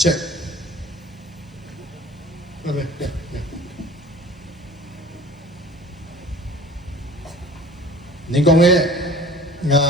Cek. Okay, yeah. Ningkongnya nga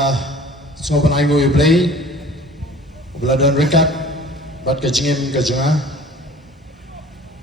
semua penai mo play, ubladon rekat, bat kacingem kacunga,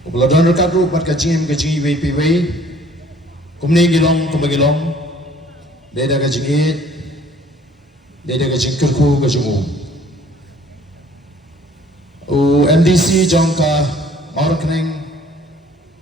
ubladon rekat ru bat kacingem kacingi WPW, kumni gilong kumagilong, deda kacingit, deda kacing kerku kacungu. MDC jong ka Marketing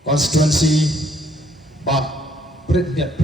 constituency ba Pritmiat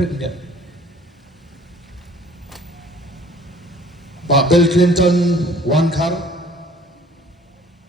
ba Bill Clinton one kar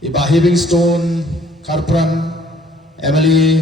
iba Livingstone Karpran Emily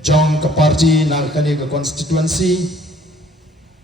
jong ka party na kani ka constituency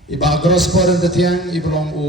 iba Grosper and Tiang ibalong u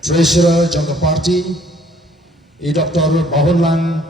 treasurer jong ka party Dr. Bahunlang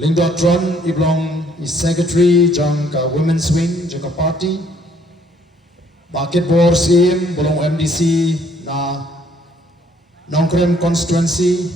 Lingdotron iblong secretary jang ka women's wing jang ka party Bakit Bor Sim bolong MDC na Nongkrem constituency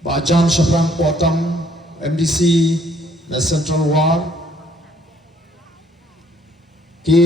Bajan Syafran Potam MDC na Central Ward ki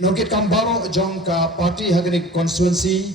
nongkit kambaro jang ka party hagani constituency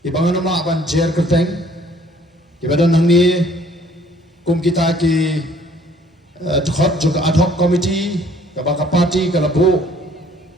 ibangan nama aban jer kerteng Kepada nang ni kum kita ki hot juga ad hoc committee ka baka party ka labu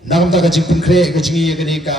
nagam ta ka jing penkre ka jingi ka ka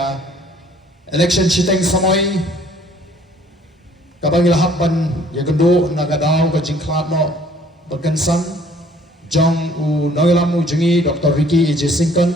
election siteng samoy ka bangil hapan ya kendo nagadaw ka jing klat no bagansan jong u nangilam u jingi Dr. Ricky E.J. Sinkan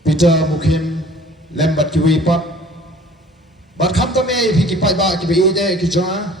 Peter Mukim lembat ki wipat Bat kham tame phi ki pai ba ki be de ki jonga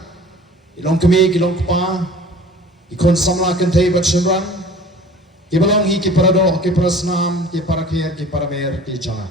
ilong kemi ki long pa ikon samla kan thei bat shimran ki balong hi ki parado ki prasnam ki parakhe ki paramer ki jonga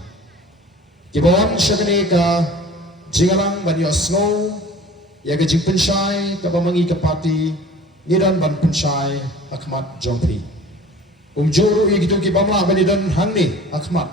ki bawang shagni ka jingalang ban yo snow ya ga jing penshai ka bamangi ka party nidan ban penshai akmat jongpi juru i gitu ki bamla ban nidan hangni akmat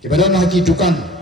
ki badan haki dukan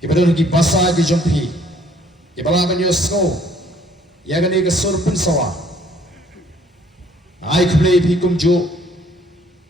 Kepada lagi basa ke jompi, kepada banyak snow, yang ni ke surpun sawa. Ai kembali hikum jo,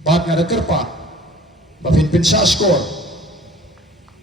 bat ngada kerpa, bapin pensah skor,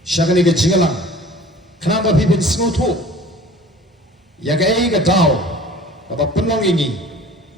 siapa ni ke jingalang, kenapa bapin snow tu? Yang ai ke tahu, bapa penolong ini,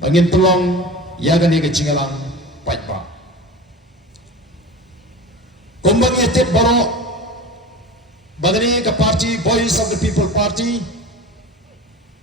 bangin penolong, yang ni ke jingalang, baik ba. Kumbang etip baru. Bagani ka party Voice of the People Party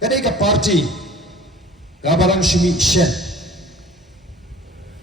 kani ka party ka barang shumi shen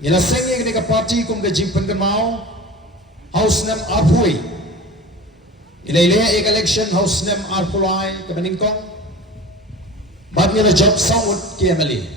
ila sengi kani ka party kum ga jimpan ka mau house nam apui ila ek election house nam apulai ka maningkong bad ngila job samut ki emily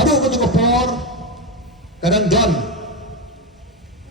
hadu ko to por kadang don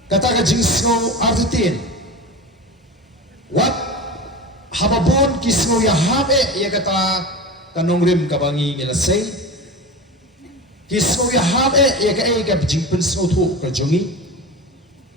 kata ka jingsno artitin Wat hababon kisno ya habe ya kata kanongrim kabangi ngilasay kisno ya habe ya ka ay ka jingpen sno tu ka jongi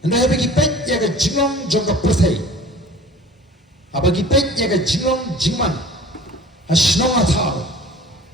anda ya bagi pet ya ka jinglong jong ka prthai abagi pet ya ka jinglong jingman hasnong athar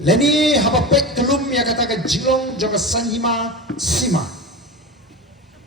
leni haba pet kelum ya kata ka jinglong jong ka sanhima sima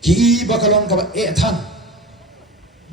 ki bakalong ka ethan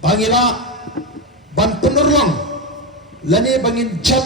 bangila ban penerlang lani bangin jab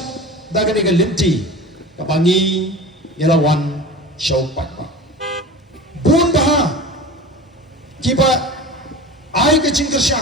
dagani ga limti kabangi yelawan show patpa bun baha kiba ai ka jingkersha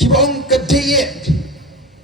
kiba ong ka deyet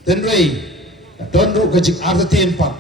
dan rei don ru ka jing arten pa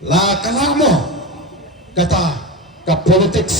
la kalamo kata ka politics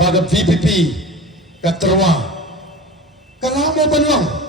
baga VPP ka terwa kalamo banwang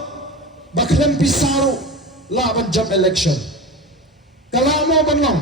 Baklam pisaro laban job election. Kalamo banlang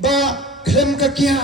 ba klem kakia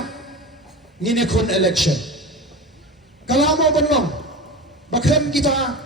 ninekon election. Kalamo banlang ba klem kita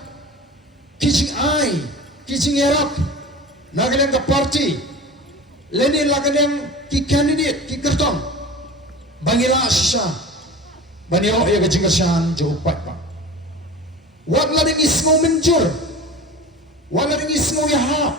kicing ai kicing erap nagaleng ka party leni lagaleng ki candidate ki kertong bangila sisa banyo ya kajingasyan jo patpa. Wat lading ismo menjur Wala rin ismo yaha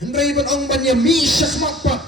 Hendrai ban ong ban ya mi syakmat pat.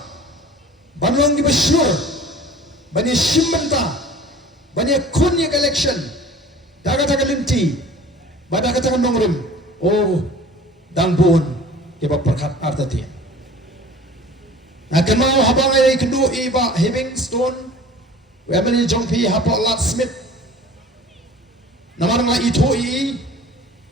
Ban long di basyur. Ban ya shimmanta. Ban ya kun ya election. Daga daga limti. Bada kata nongrim. Oh, dang bon kiba perkat artati. Akan mau habang ay kedua iba Livingstone. Emily Jongpi hapok Lat Smith. Namarang la ito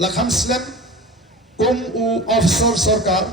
la Kamslem kum u officer sarkar.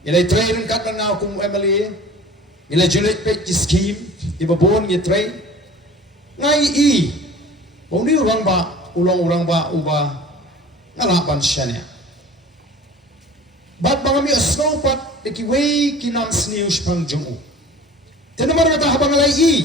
Ilay train kat na kum Emily. Ilay julit pe scheme iba bon ye train. Ngai kung di urang ba ulang uba ngalapan siya niya. Ba't mga mi snow pat ikiway kinam snews pang jungo. Tinamar kata habang alay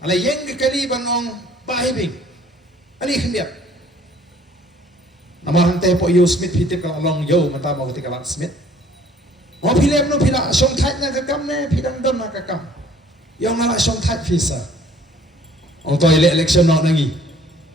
alay yang kekaliban ng bahibing. Alay hindi. Namarang tayo po Smith hitip ka along matama ko tikalang Smith. Mga pilip no pila siyong tight na kakam na pilang doon na kakam. Yung nga siyong tight visa. Ang toilet election na nangi.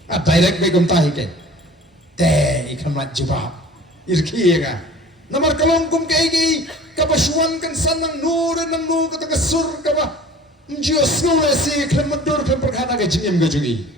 At direct bay kong tahi kay. Ikan mat jubah. Irki ka. Namar kalong kum kaigi kapasuan kan sanang nur kata kasur kaba. Diyos nga si klemador kan perkhana ka jingim ka jungi.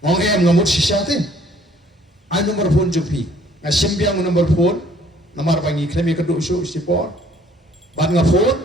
Ngong em ngamut sisyate. Ay nomor phone jupi. Nga simbiang nomor phone. Namar pangi klemi ka doon sipor. Bad nga phone.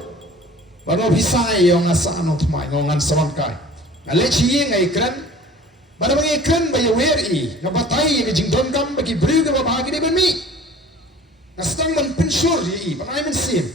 Bad nga visay yung asa anong tumay. Ngongan saman kay. Nga lechi nga ikran. Bad nga ikran ba yung weri. Nga batay nga jing don kam bagi beri ka babahagi ni benmi. Nga stang man pensur yi. Bangay man sim.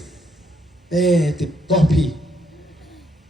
Tip topi.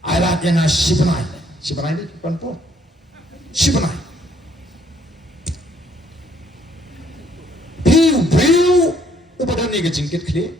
Ayat yang sipanay. Sipanay ni pan po. Sipanay. Ubriu ubadan ni jingkit kli.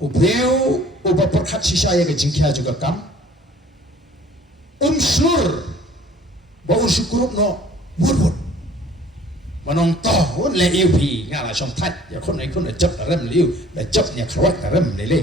Ubriu ubah perkat sisa yang jingkia juga kam. Sur bau syukur no buat. Manong toh le iupi ngala song tat ya kon jap rem liu le jap nya khawat rem le.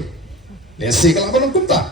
Le si kala manong kumta.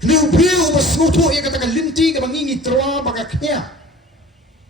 Liu briu basmutu ia katakan linti ka bangingi terwa bagaknya.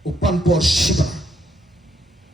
Upan por shiba.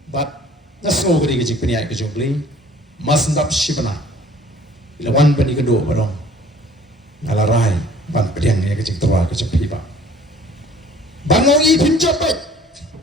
But nasno gari ke jingpeni ai ke jongli mas ndap shibana ila wan bani ke do barong ngalarai ban pedang ya ke jing terwa ke jepiba banong i pinjapet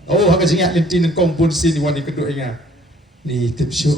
oh haga jing linti nang kong pun sini wan ke do inga ni tip show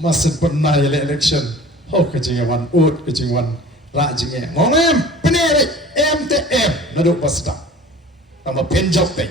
mas pernah ya election oh ke jing wan ut ke jing wan ra jing e ngomem penere MTM nado pasda tama penjapet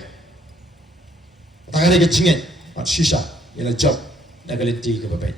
tagare ke jing at shisha ila job nagaliti ka babay.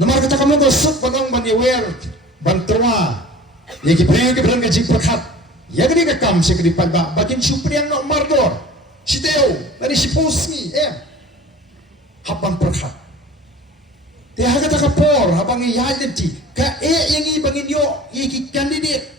Namar kata kamu gosok panong maniwer banterwa yaki preng ka jing perkat yagni ka kam se kri pagba bakin supriang no mardor siteo dari si posmi habang perkat te haga ta kapor habang iyalenti ka yang ibangin yo yaki candidate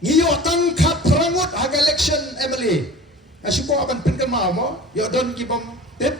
ngiyo tangkat perangut haga election Emily asiko akan pinkan mau yo don kibam tip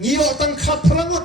ngiyo tang khat perangut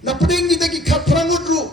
na peding kita ki khat perangut ru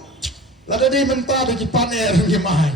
lada dei menta de ki paner ngi mai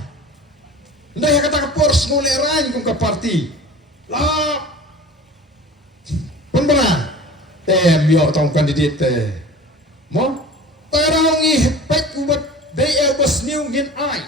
ndai kata ka pors ngule rain kum ka parti la pembana tem yo tong kandidat te mo tarang ngi pet kubat dei e bas new ngin ai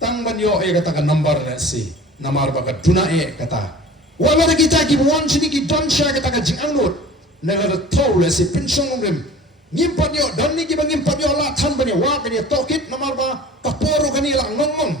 tang ban yo e kata ka number si namar ba ka duna e kata wala kita ki wan sini ki don sha kata ka jing angnut negara tahu le si pensong ngem ngimpat yo dan ni ki bang ngimpat yo la tham bani wa bani tokit namar ba kaporo kani la ngomong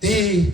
ti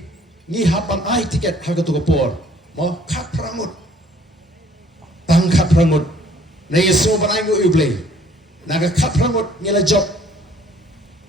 ngi hapan ai tiket harga tu kapor mo khat prangut tang khat prangut na yeso banai ngo uble naga khat prangut ngila job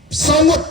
sawut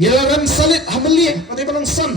ngila ram salit hamli pada balang san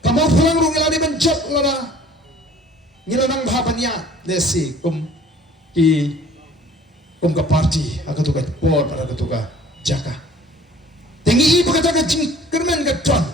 kamu pulang ru ngila di ben job la ngilanang bahabanya desi kum ka parti aga tuka por aga tuka jaka tengi ibu kata ka jing kermen ka ton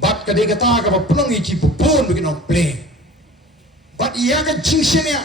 bat ka de kata ka punang iki pupun bikin on play bat iya ka jing senia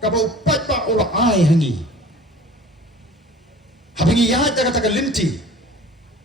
ka ba upat ba ola ai hangi habingi ya kata ka linti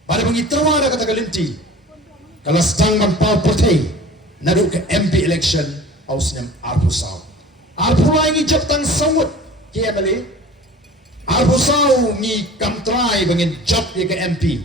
pada bangi terwa kata ka linti kalau sedang man pau partai nadu ke MP election ausnyam arpu saw arpu lagi jab tang sawut KMLA Arbusau ni kamtrai bangin job ye ke MP.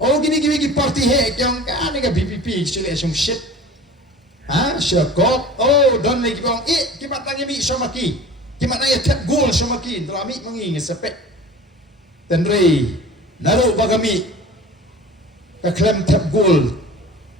Oh gini ki party he kyang kan ke BPP actually some shit. Ha syakot. Oh don lagi bang kimat tangi mi samaki. Kimat naya tap goal samaki drami mangi ngesepek. Tenrei naru bagami ka claim tap goal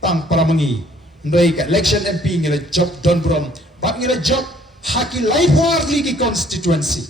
tang para mangi. Ndoi ka election MP ngila job don brom. Pat ngila job haki life warli ki constituency.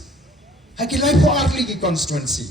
Haki life warli ki constituency.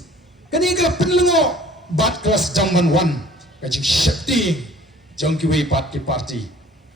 Kani ka penlengo bat kelas jamban 1 kajing shifting jong ki wei pat ki party.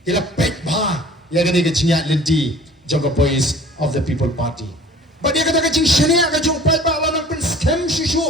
Kila pet ba ya kani ka jinya lenti jong boys of the people party. But dia kata kajing shania ka jong pet ba lanang pen scam shishu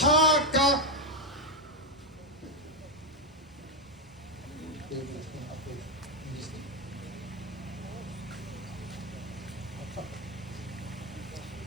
ha ka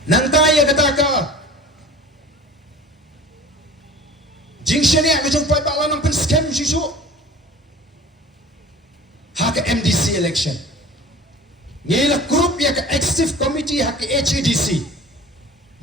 nantaya kata ka jingshani ang jong pai bala ng scam shishu ha ka MDC election ngila group ya ka executive committee ha ka HEDC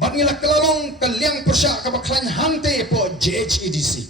bat ngila kalalong kalyang persya ka baklan hante po JHEDC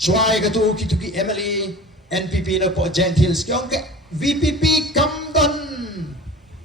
suai ka tu ki MLA NPP na po Gentiles kyong ka VPP kamdan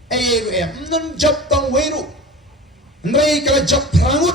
AUM nun job tang weiru Ndrai kala job prangut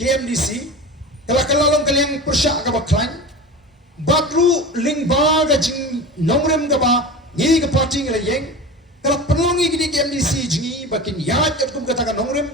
KMDC kala kalalong kaliang persya ka baklan batru lingba ga jing nongrem ga ba ngi ga party ngala yeng kala penongi gini KMDC jingi bakin yat kum kata ka nongrem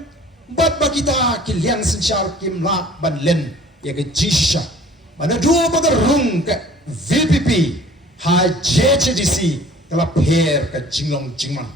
bat bakita kiliang sensyar kimla banlen ya ga jisha mana dua baga rung ka VPP ha JHDC kala pher ka jinglong jingman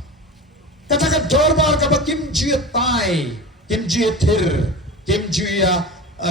kata ka dorbar ka bakim juyatai Kim Juya Thir, Kim Juya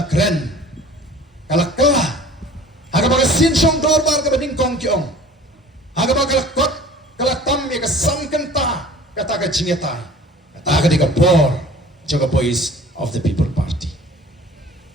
Kren, kalakala, hagabaga sinsong dorbar ka bading kong kiong, hagabaga kalakot, kalatam ya ka samkanta, kataga jingetay, kataga di ka por, jaga boys of the people party.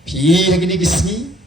Pi hagini gisni,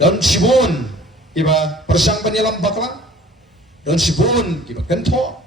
don shibun, kiba persang panilam bakla, don shibun, kiba kento,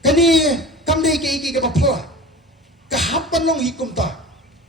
kani kamde iki ka bapla. Kahapan long hikum ta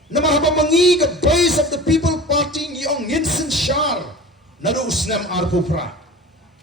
nama haba mangi ka boys of the people party ngiyong nginsen shar naru usnam arpupra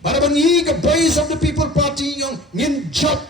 para mangi ka boys of the people party ngiyong ngin job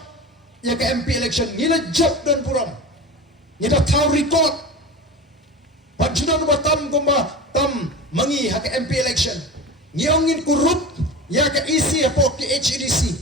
ya ka MP election ngila job dan puram ngida taw record pajunan batam gumba tam mangi ha ka MP election ngiyong ngin kurup ya ka EC apo ki HEDC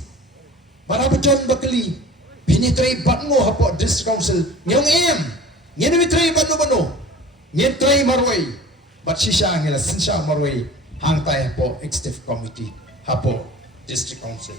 para bejon bakli Pinitray bat mo hapo district council ngayong AM ngayon mitray bat no ngayon try marway bat siya ngila sinsya marway hang tayo hapo executive committee hapo district council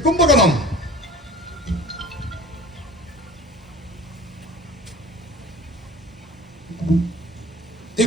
kumbaga nang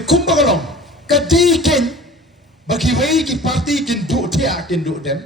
kumbaga nang kadikin bagiway ki party kin do tiya kin do dem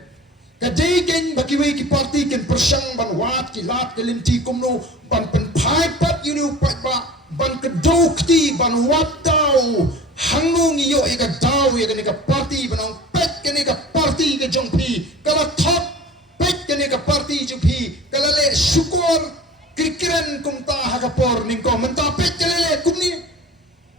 Kadai ken bagiway ki party ken persyang ban wat ki lat ki linti kumno ban pen pai pat yunu pat ba ban kedokti ban wat daw hangong iyo ika daw ika ni ka party banang pet ken ka party ke jongpi kala top pet ken ka party jongpi kala le syukur kikiran kumta hagapor ningko menta pet kelele kumni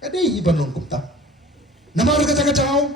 kadai banong kumta namar kata daw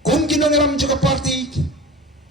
kum kinongram juga party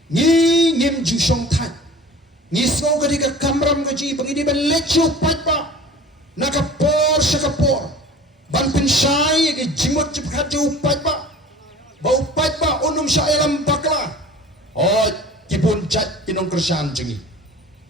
ni ngim ju shong thai ni so ga di ka kamram ga ji bang ini ban lechu pat ba nakapor sakapor ban pin sai ga jimot chip khatu pat ba bau pat ba unum sa alam bakla oh kipun chat kinong kersan jengi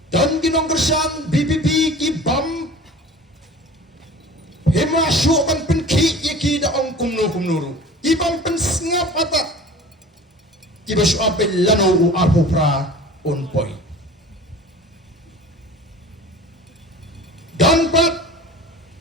dan kinong kersan BPP ki bam hema shu ban pin ki ki da ong kumnu ki bam pin ngap ata Kiba syuapin lano u arpupra on point. Dan pat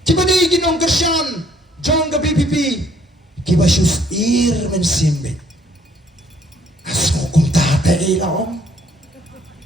kiba di ginong kersyan jong ka BPP kiba syus ir men simbe. Aso kum tata ilaom.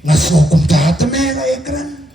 Naso kum tata mera ekran.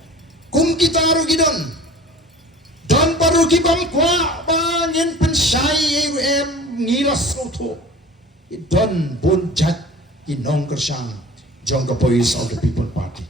Kum kitaro gidon. Dan paru kibam kwa banyin pensai ngilas auto. Don bun chat Kinong Kersang Jongga Boys of the People Party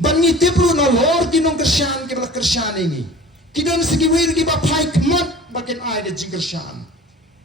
Bangi tibru na lor kinong Kristyan kibala Kristyan ini. Kidan sigiwir kiba pai kemat bagian ai de jing Kristyan.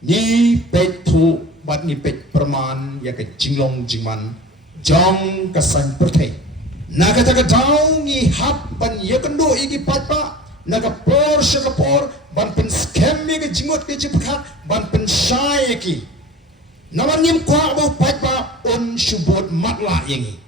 Ni pet tu bat ni pet perman ya ke jinglong jingman jong kasan pertai. Naga taga daw ni hap ban ya kendo igi patpa naga por syakapor ban pen scam ya ke jingot ke cipakat ban pen syai ki. Naman ngim kwa bau patpa on syubot matla yengi.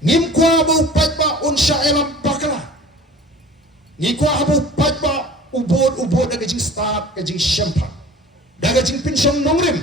Ngim kwa bau patpa on syailam bakala. Ngim kwa bau patpa ubod daga jing start ke jing syampa. Daga jing pinsyong nongrim.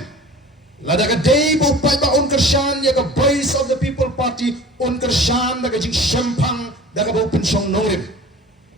La daga day bau patpa on Kristyan ya ke base of the people party on Kristyan daga jing syampang daga bau pinsyong nongrim.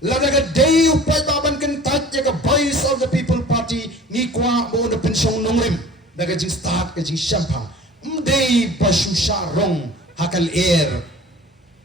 La daga day patpa ban kentat ya ke base of the people party ngi kwa bau da pinsyong nongrim. Daga jing start ke jing syampang. Mdei pasu syarong hakal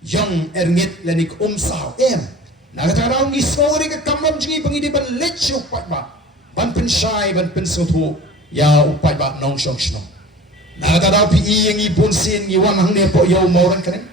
yang erngit lanik umsaw nagataraw ni sori ka kamam jingi pangidi ban lecho patba ban pensai ban pensotu ya upai ba nong shong shno nagataraw pi ingi punsin ni wan hang ne po yaw mauran kane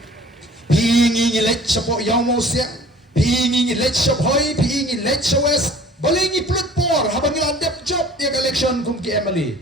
pi ingi lecho po yaw mo sia pi ingi lecho hoi pi ingi lecho wes balingi plut por habang ila dep job ya election kum ki emily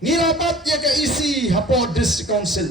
ngirapat ya ka isi hapo district council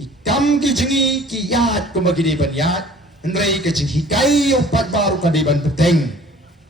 ikam ki jingi ki yat kumagidi ban yat Henry ke jing hikai upat baru kadiban peteng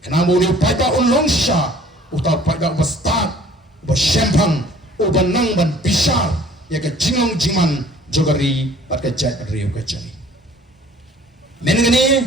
kena mo ni upat ba unlong sha utar upat ba start ba shempang ubanang ban pisar ya ke jingong jiman jogari pat ke jat riu ke jani menengani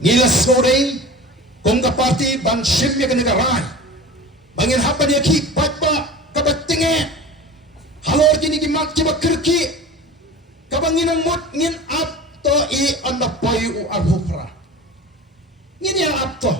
ngila sore kong ka party ban shim ya ke negara bangin hapa dia ki pat ba kabatinge halor kini ki mak ki bakirki kabangin ang mut ngin up to I anda payu arhupra ngin yang up to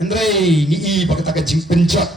Andrei ni I bakataka jing penjat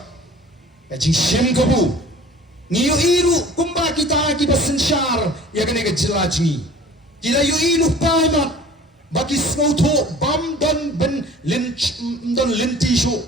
ka jing shem kabu ni yu iru kumba kita ki basensyar ya kene ke jelajngi kita yu ilu paimat bagi smoto bam dan ben linti sho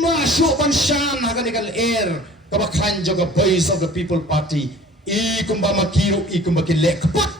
masuk ban shan hakane kal air kabakhan joga base of the people party I kumba makiru I kumba kilek pot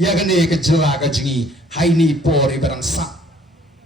ya gane ke jela ka jingi hai ni por ibarang sa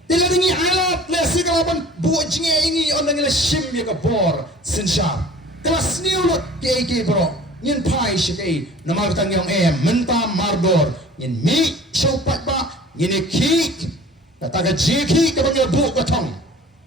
tila dingi alat le sikalaban bu jingi ingi onang le shim ya ka bor sinshar kelas ni ulot ke bro nyen pai shike namar tang yong menta mardor nyen mi chopat ba nyen ki kata ka jiki ka bang bu ka thong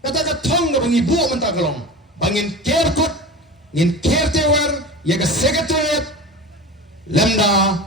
kata ka thong ka bang bu menta kalong bangin kerkut nyen kertewar ya ka secretariat lemda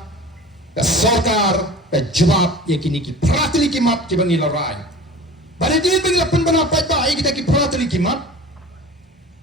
ka sorkar ka jawab ya kini ki pratili ki mat ki bangi larai bare din bang lapan bana pat ba ai kita ki pratili ki mat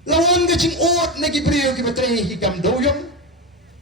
lawan ga jing ot ne ki priyo ki betre hikam doyong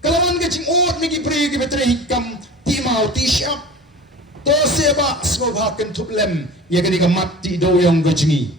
kalawan ga jing ot ne ki priyo ki betre hikam timau tishap to seba smobha kan tuplem ya kini ka mat ti doyong ga jingi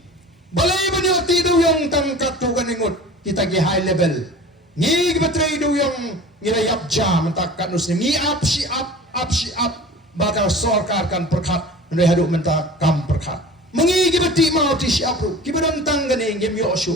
balai banyo ti doyong tang katu ganingot kita ki high level ni ki betre doyong ngirayap jam mentak kanus ni up si up bakal sorkar kan perkat ndai haduk mentak kam perkat mengi ki beti mau ti si up ru ki badan tanggane ngem yo shu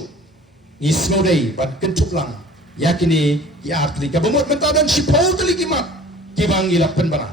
ni snodai ban kentuk lang yakini ya artli ka bomot mentak dan si potli ki mat ki bangila penbana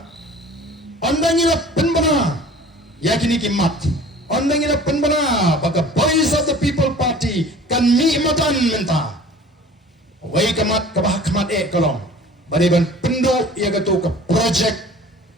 ondangila penbana yakini ki mat ondangila penbana baka boys of the people party kan mi matan mentak wai kamat kabah kamat kolong bariban pendo ia katu ke project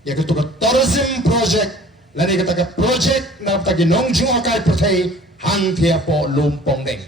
ia katu ke tourism project lani kata ke project na tagi nong jing akai pertai hang thia po lumpong deng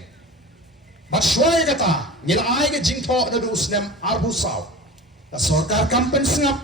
mat shwai kata ngil ai ke jing tho na du snem arbu saw ta sarkar kampen sngap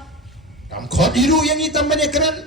kam khot iru yang itam bane kran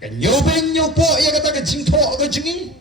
ke nyoben nyopo ia kata ke jing tho ke jingi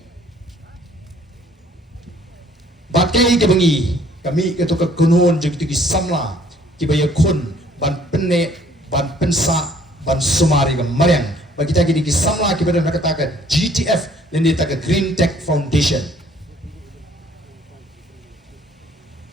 bakai ke bengi kami ketua kegunaan jadi tinggi samla kibaya kun ban penne ban pensa ban sumari kemarin bagi kita gini samla kibaya nak katakan GTF dan dia kata Green Tech Foundation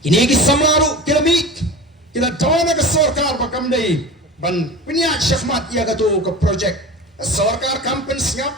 ini ki samla ru kita dona ke sarkar bakam dai ban punya syahmat ia kata ke project sarkar kampens ngap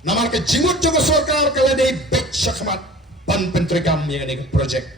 namar ke jimut juga sarkar kalau dai bet syahmat ban pentrikam yang ini ke project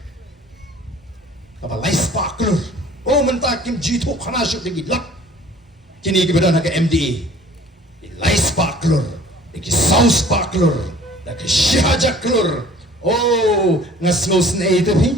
apa lais paklur oh mentak kim jitu khana syuk lagi lak kini ke badan ke MDA lais paklur, deki saus paklur, deki syahajak klur. Oh, ngasngos na ito hi.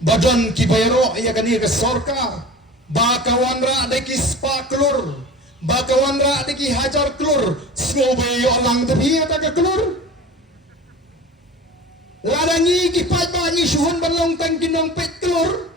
Badan ki bayro iya kani ke sorkar. Bakawanra deki spaklur. Bakawanra deki hajar klur. Sngobe olang tebi ada ke klur. Larangi ki pajbangi suhun balong tang kinong pet klur.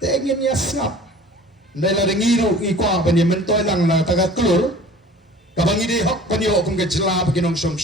Tengin ya sngap. Ndai larangi ro ikwa bani mentoy lang na taga klur. Kabang ide hok panyo kung kajla kinong song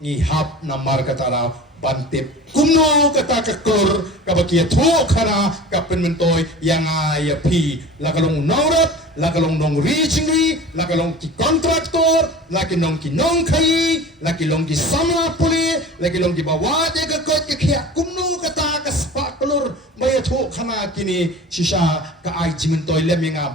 ni hap na markatara bantip kumno kata kekur kabakia thok khana kapen mentoy yang ya pi lakalong naurat lakalong nong reachingri lakalong ki kontraktor lakalong ki nong khai lakalong ki sama puli lakalong ki bawa de ka kot ke khia kumno kata ka spaklur maya thok khana kini sisa ka ai jimentoy leminga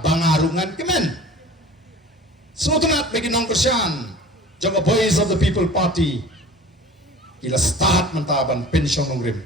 bangarungan kemen sotunat bagi nong kersian jaga voice of the people party ila start mentaban pension nongrim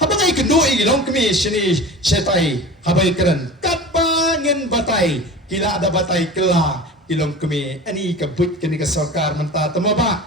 habang ay kendoi gilong kami sini setai habay keren kapangin batay kila ada batay kela gilong kami ani kabut kini ka sarkar menta tamaba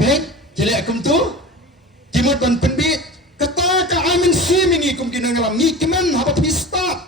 pek kila akum tu timot ban penbit kata ka amin simingi kum kinangalam ni kemen habat pista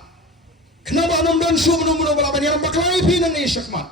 kenapa anom dan su menumuno balaban yang baklai pinang ni syakmat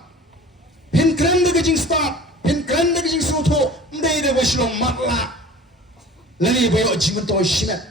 pin keren de gajing start pin keren de gajing soto ndai de waslong matla lali bayo jimentoy shimet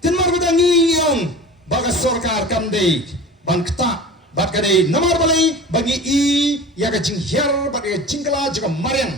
tin mar badangi yong baga sarkar kamdei ban kta bat kadei namar balai bagi i ya gajing her bagi jingkala juga marian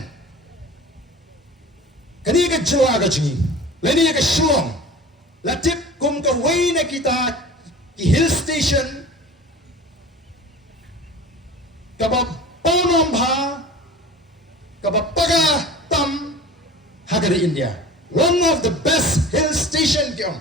kani ka jela gajing lani ka shlong latip kum ka waina kita ki hill station kabab ponom bha kabapaga tam hagari India one of the best hill station kyong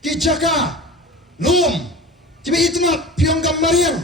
ki jaka lum kibe itna pyonga mariam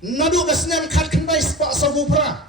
nadu kasnam khat khandai spa sabupra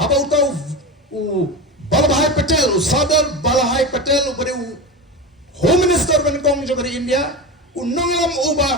haba utau balabhai patel sadar balahai patel ubare home minister ban kong jogari India unonglam uba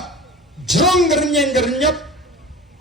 jrong garnyap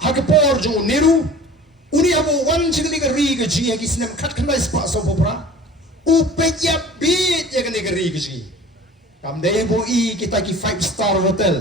hagpor jo niru uni abu wan jigli ka ri ga ji ki sinem khat khandai spa so popra u peya bit ya ga ri ga ji kam dei bu i kita ki 5-star hotel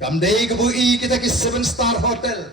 kam dei ka bu i kita ki 7-star hotel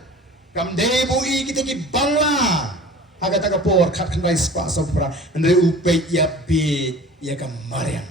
kam dei bu i kita ki bangla haga ta ka por khat khandai spa so popra andre u peya bit ya ka mariam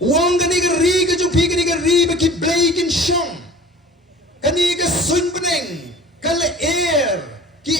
wang ga ri ga ju pi ga ri ba ki blake in shong kani ga sun peneng kala air ki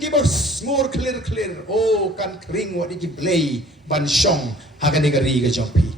ki bos ngor clear oh kan kering wat ki play ban shong haga negari ga jompi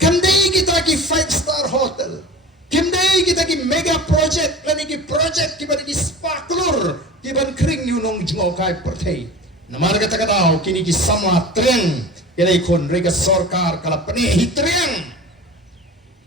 kandai kita ki 5-star hotel kimdai kita ki mega project lani ki project ki ban ki spaklur ki ban kering ni nong jngok kai perthei namar kata kata kini ki sama treng kelai kon rega sarkar kala pane hitreng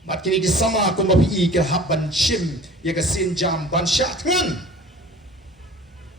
mat kini ki sama ko mapi ki habban shim ya ka sin jam ban shatngan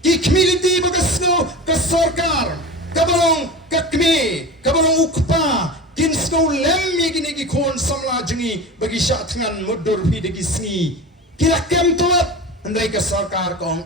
ki community bagasno ka sarkar kabalong kakmi kabalong ukpa kinsno lemmi gini ki kon samla jengi bagi syatngan mudur hi de gisni kila kem tuat andai ka sarkar kong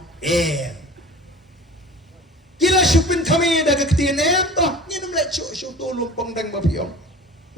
kila shupin kami da ka ktien to nginum le chu tolong pongdang bapiom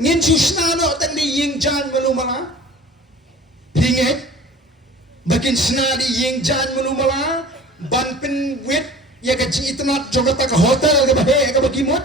ngin susnano tan di yingjan malumala pinget bagin snadi yingjan malumala ban pen wet ya ka ji itna jogata ka hotel ka bahe ka bagi mot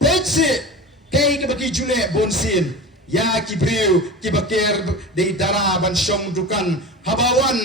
petse kay ka bagi jule bonsin ya ki breu ki baker de dara ban shom dukan habawan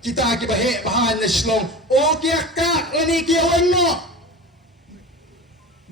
kita ki bahe bahan na shlong o ki ka lani ki wanno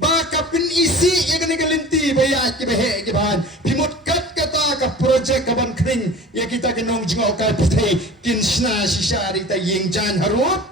ba ka pin isi ya ka nigalinti baya ki bahe ki bahan pimot kat kata ka project ka ban kring ya kita ka nong jingo ka putay kinsna sishari ta yingjan harut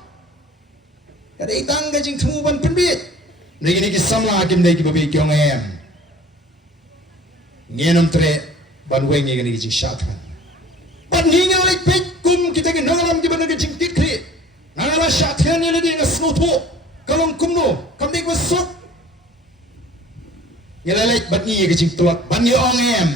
kada itang ka jing tumuban pinbit nagini ki samla kim day ki babi kyong em ngenom tre ban weng ya gani ki shatkan ban hinga like pek kum kita ki nangalam ki ban ka jing tikri nangala shatkan ya ladi nga snoto kalong kumno kam day ko sok Yalalik bat ni gajing tulak ban ni ong em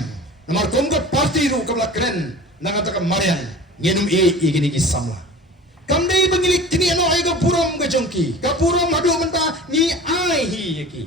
namar konggot party ru kabla kren nangata ka marian ngenum e igini ki samla kamdei bangilik kini ano ay ga puram ga jongki kapura madu menta ni ai hi yaki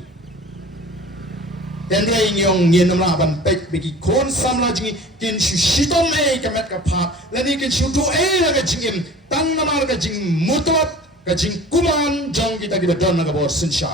dan rai nyong ngin namla ban pek begi kon samla jingi kin shu shitom kamet ka phat lani kin shu tu la ka jingim tang namar ka jing mutlap ka jing kuman jong kita di badon na ka bor sinsha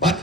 but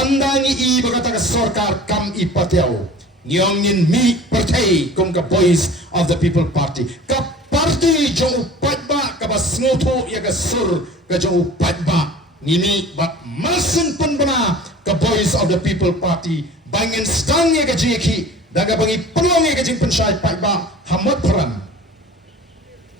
andangi i bagata ka sarkar kam i patyao nyong ngin mi partai kum ka voice of the people party ka parti jong upatba ka basngoto ya ka sur ka jong upatba ngimi bat masun penbana ka voice of the people party bangin stang ya ka jiki daga bangi peluang ya ka jing pensai patba hamot peran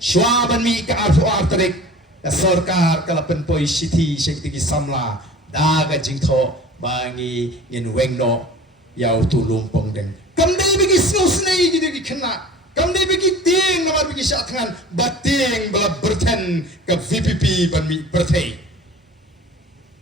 shwaban mi ka arfu artarik ka sarkar kala penpoi siti shekti ki samla daga jing tho bangi ngin wengno yau tu lumpong deng kamdai bagi snusnei gitu kena kamdai bagi ting namar bagi syatngan bating bala berten ke VPP ban mi bertei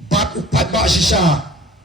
bat upat ba shisha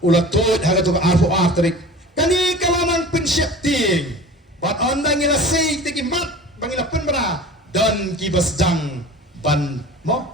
ulatut hagatuk arfu artrik kani kalanang pensyap ting bat ondang ila sei tiki mat bangila penbara dan kibas dang ban mo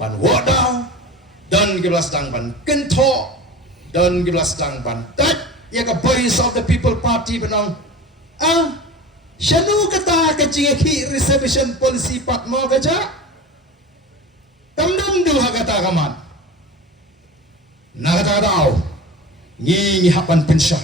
ban wadaw dan kibas dang ban kento dan kibas dang ban tak ya ka voice of the people party benong syanu kata kecingaki reservation policy pat mo kaja kamdam du kata kaman na kata daw ngi hapan pensyar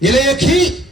ilayaki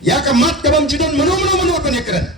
ya kamat kabam judon menu penekran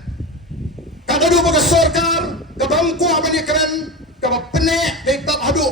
kada du baga sarkar kabam ko penekran kabam penek dekat hadu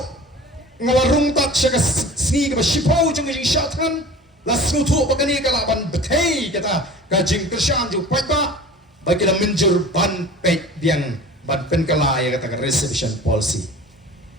ngalarung tak syaga sni ka shipau jeng jing syatan la snutu bagani kala ban betai kata ka jing kersyam ju patba bagi la menjur ban pek diang ban pen kala ya kata reservation policy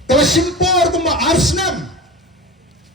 kala simpor kuma arsnam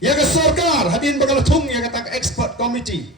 ya ka sarkar hadin bagala tung ya kata expert committee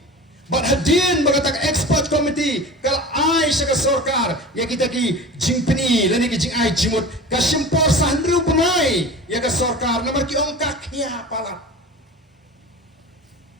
but hadin bagata expert committee kal ai syaga sarkar ya kita ki jingpini lani ki jing ai jimut ka simpor sandru punai ya ka sarkar namar ki ongka khia pala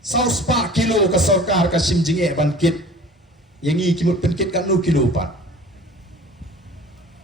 saus pa kilo ka sarkar ka simjing e bankit yangi kimut penkit ka no kilo pat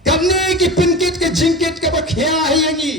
kamne ki penkit ka jingkit ka bakhia yangi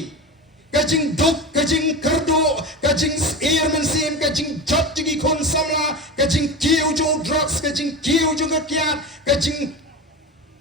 kajing duk kajing kerdo kajing airman sim kajing jot jigi kon samla kajing kiu jo drugs kajing kiu jo kiat kajing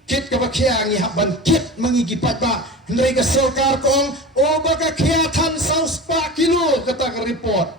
kit ka bakhia ngi haban kit mangi ki patba hendai ka sarkar kong o baka khiatan saus pa kilo kata ka report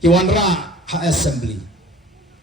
kiwanra ha assembly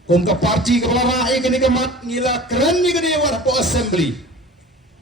kom ka party ka bala ai kini ka mat ngila keren ni ka dewa po assembly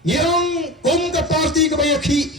yang kom ka party ka bayaki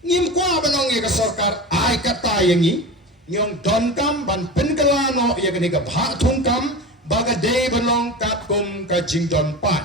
ngim kwa banong ya ka sarkar ai kata yangi nyong donkam ban penkalano ya kini ka bha thungkam baga de banong kat kom ka jingdon pat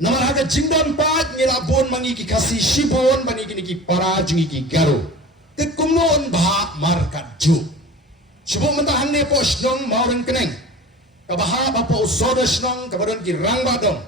namar ha ka jingdon pat ngila bon mangi ki kasi shibon bani kini ki para jingi ki garo te kumnon bha markat ju shibon mentahan ne po snong maureng keneng ka bha ba po soda snong ka badon ki rang badong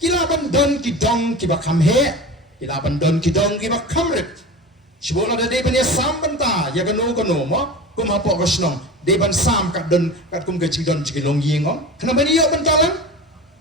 kilaban don ki dong ki bakam he kilaban don ki dong ki bakam rip sibola da deban ya sam banta ya gano mo kum hapo kosnong deban sam kat don kat kum gaching don jiki long ying om kenapa ni yo bentalan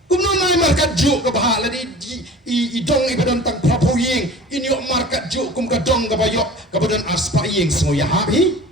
kum no mai markat ju ka bahala di i dong i badon tang prapo ying in yo markat ju kum ka dong ka bayok ka badon aspa ying smo ya habi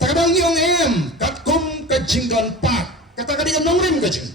takadang yong em kat kum ka jingdon pat kata ka di nong rim ka jing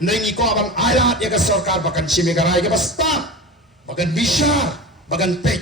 nengi ko abang ayat ya ka sarkar bakan simigaray ka basta bakan bishar bakan pek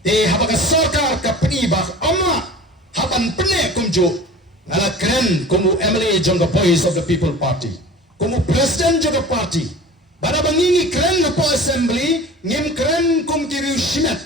te habaga sarkar ka penibak ama haban pene kumjo ngala kren kumu MLA jong voice of the people party kumu president jong party bada bangingi kren po assembly ngim kren kum kiri shimet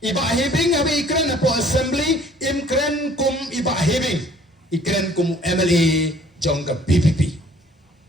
iba hebing abi kren po assembly im kren kum iba hebing ikren kumu MLA jong PPP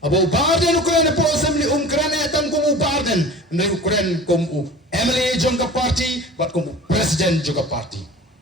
abo barden ukren po assembly kren etan kumu barden ne ukren kumu MLA jong party bat kumu president jong party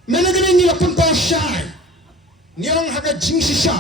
menagene ni lapun pa shai nyong haga jingsisha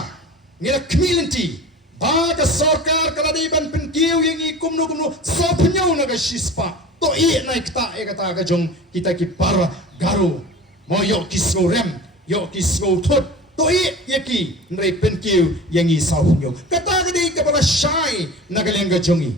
ni la community ba ka sarkar kala di ban penkiu yang ikum no so penyo na ga shispa to i na kita e kata ga jong kita ki para garu mo yo kisno rem yo kisno thot to i yaki nrei penkiu yang i sa hunyo kata ga di ka para shai na ga lenga jongi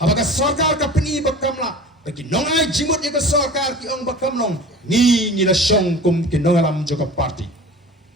Apakah sarkar ka peni bakam la bagi nongai jimut ya ka sarkar ki ong bakam long ni la syong kum ki nongalam joka parti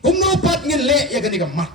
kum no pat ngin le ya gani ka mat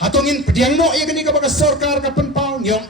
hatongin pediang no ya gani ka baka sarkar ka penpau nyong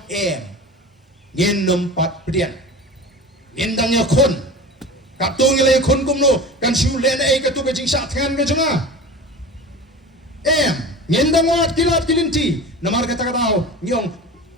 ngin numpat pedian ngin dang ya khon ka tung le khon kum no kan siu le na ka tu ka jing sa than ka janga ngin dang wat kilat kilinti namar kata katao nyong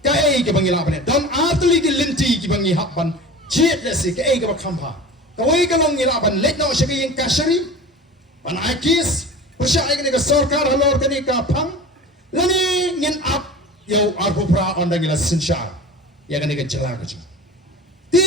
kai ke bangi la bane dam atli ki linti ki bangi hapan chet le si kai ke bakhampa kawai ka long ila ban let no shagi yin kashari ban akis pusha ai ke sarkar halor ka ni ka phang lani ngin ap yo arpupra on dangila sinshar ya ka ni ka jala ka ji ti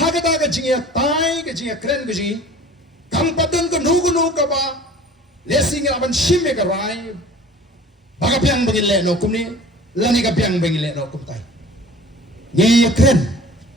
hagata ka jinga tai ka jinga kren ka ji kam patan ka nu ka ba lesing ila ban shimme ka rai baga piang bangi le no kumni lani ka piang bangi le no kumtai ni kren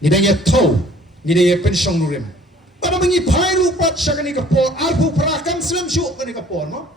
ni dang ya tau ni dang pensiong nurim pada bangi phairu pat shakani ka por arpu prakam slam shu kani ka por no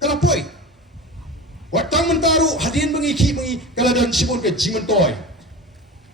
kala poi watang mentaru hadin bangi ki bangi kala dan sibun ke jiman toy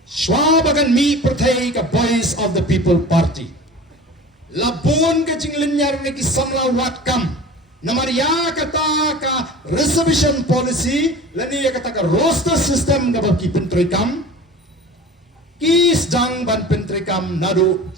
swabagan mi perthai ka voice of the people party labun ke jinglen nyar ne ki samla wat kam Namaria kata ka reservation policy lani ya kata ka roster system ka baki pentrikam kis dang ban pentrikam nadu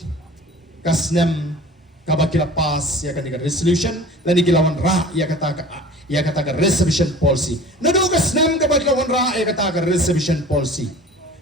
kasnem ka baki pas ya kan resolution lani kilawan ra ya kata ka reservation policy nadu kasnem ka baki lawan ra ya kata ka reservation policy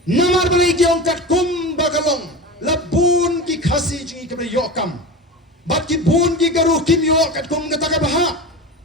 namar bali kyong kat kum bakalong labun ki khasi jingi ka yokam bat ki bun ki garu kim yo kat kum kata ka baha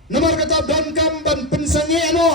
namar kata dan kam ban pensange ano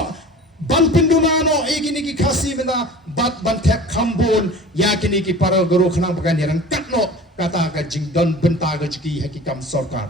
ban pendumano ikini ki khasi mena bat ban thek khambon ya kini ki para garu khnang bakan yaran katno kata ka jing don benta ga jiki hakikam sarkar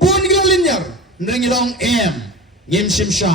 bun galinyar nangilong ngim simsha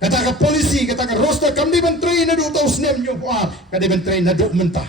kata ka polisi kata ka roster kam di ban train na du tau snem yo wa ka di ban train na du menta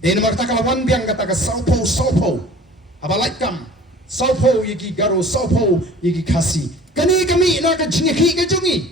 de namar ta ka wan biang kata ka saupo abalai kam saupo yiki garo saupo yiki khasi kani kami na ka jingki ka jungi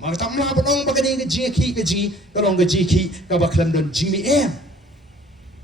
mar tamla bonong bagani ka jingki ka ji kalong ka jiki ka baklam don jimi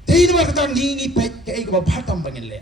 tei mar ka ngi pe ka e ka bhatam bangin le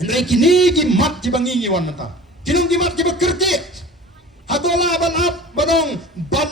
ndai kini ki mat ki bangi wan mata kinong ki mat ki bakrke hatola ban ap bonong ban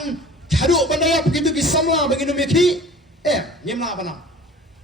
khadu banaya begitu ki samla bangin meki nyemna bana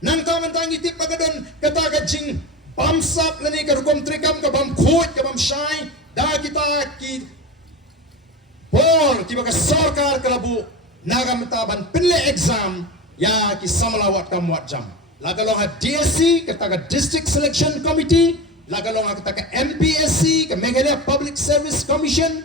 nang ta man tangi tip pagadon kata ka jing bamsap lani ka rukom trikam ka bam khoj ka bam shai da kita ki por ki baka sarkar kalabu nagam taban pinle exam ya ki samalawat kam wat jam lagalong ha DSC kata ka district selection committee lagalong ha kata ka MPSC ka Meghalaya Public Service Commission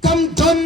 kam don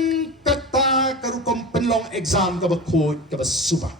kata ka rukom pinlong exam ka ba khoj ka ba suba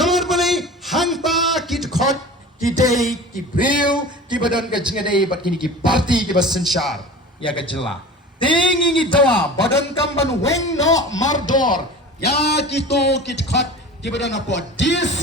nomor balai hangta ki khot ki day ki breu ki badan ka jingadai bat kini ki parti ki basenshar ya ka jela tingi dawa badan kamban weng no mardor ya ki to ki khat ki badan apa DC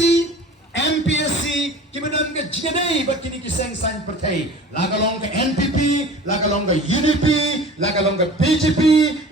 MPSC ki badan ka jingadai bat kini ki seng san partai lagalong ka NPP lagalong ka UDP lagalong ka BJP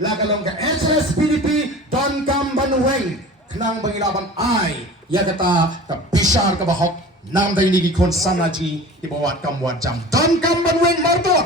lagalong ka SSPDP don kamban weng knang bangilaban ai ya kata ka bishar ka bahok nam dai ni ki kon sanaji ki bawat kam wat jam don kam ban weng mardor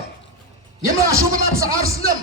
yema shumanap sa arsenal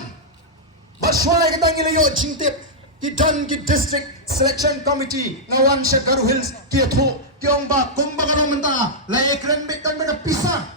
baswai ka tangi layo jingtep ki don ki district selection committee ngawan sa garu hills ki tho kyong ba kumba ka menta la ekren me tang na pisa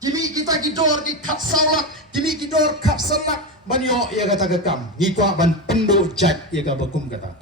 kimi kita ki dor ki khat salak kimi ki dor khat salak banyo ya kata ka kam ni kwa ban pendo jat ya ka bakum kata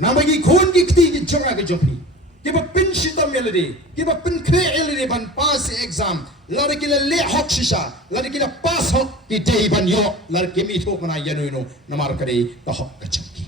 nama ki kon ki kti ki jonga ka jompi kiba pin shitam melody kiba pin kre elide ban pass exam lari kila le hok shisha lari kila pass hok ki dei ban yo lari kimi thok na yanu no namar kare ka hok ka chaki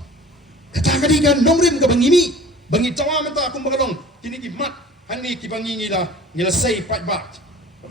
kata kadi kan nongrim ka bangimi bangi tawa mata akum bagalong kini ki mat hani ki bangi ngila sei pat bat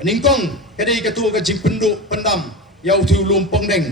ningkong kadi ka tu ka jing pendu pendam yau tu lumpong deng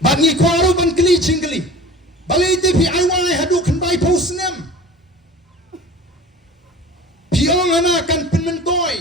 bangi kwaru ban kli chingli balai te pi ai hadu khandai posnem piong ana kan penmentoi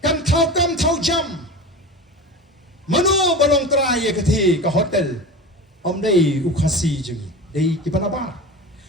kan thau jam mano balong trai ke thi ka hotel om dei ukhasi jingi dei ki banaba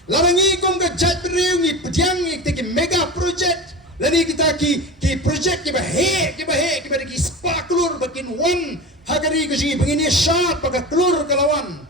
Larangi kong ka jat beriu ngi pediang ngi teki mega project. Lani kita ki project ki bahe ki bagi spa kelur bakin one hagari ke sini begini syarat pakai kelur kelawan.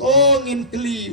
Tongin keli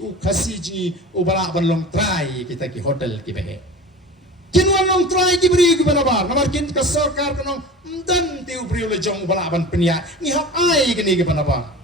u kasih ji u balak balong try kita ki hotel ki bahe. Kinwan long try ki beri ki banabar. Namar kin ka sarkar kanong dan tiu beri le jong u balak ban penia. Ni hak ai ki ni ki banabar.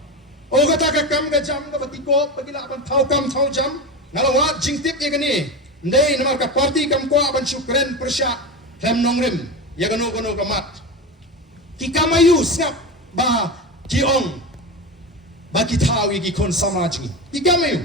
O kata ka kam ka jam ka batiko bagi lak ban thau kam thau jam. Ngalawat jingtip ye kani. Ndai namar ka parti kam kwa ban syukran persya hem nongrim ya kanu kamat. Ki kamayu snap ba ki ong ba ki thawi ki kon samajni. Ki kamayu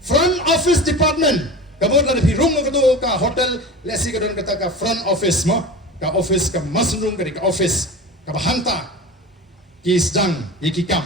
front office department kamot la di room ka do ka hotel lesi ka don kata ka front office mo ka office ka masnung ka office ka bahanta ki sedang ki kam.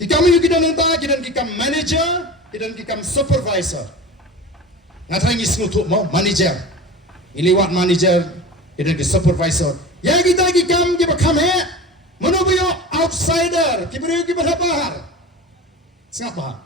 Ki kamayu ki don ta ki don ki kam manager ki don ki kam supervisor. Ngatang ismu tu mo manager. Iliwat manager kita ke supervisor. Ya kita ki kam ki bakam he. Manobuyo outsider ki beri ki berhapar. Siapa?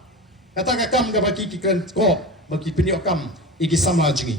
Kata ka kam ka bagi ki kan ko bagi penyo kam iki sama jingi.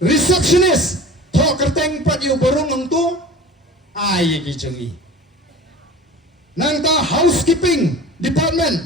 Receptionist to kerteng pat yu borong ngtu ai ki jingi. Nang ta housekeeping department.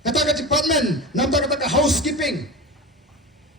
Kata ka department, nang ta kata ka housekeeping.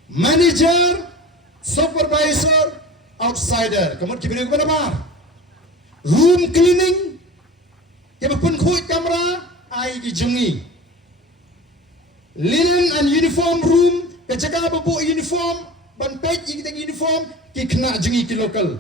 Manager, supervisor, outsider. Kamu kiberi kepada apa? Room cleaning, kita pun kuat kamera, ai kijungi. Linen and uniform room, kejaga babu uniform, ban page kita uniform, kena jungi ki local.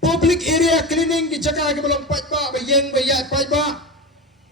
Public area cleaning, kejaga ke belum paj ba, bayang bayat paj ba,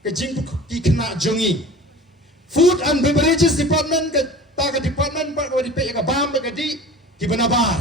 kejing kena jungi. Food and beverages department, ke department pak kau dipek ke bam ke di banabar.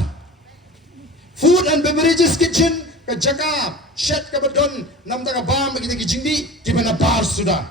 Food and beverages kitchen ke jaga shed ke bedon nam tak bam kita ke jindi di banabar sudah.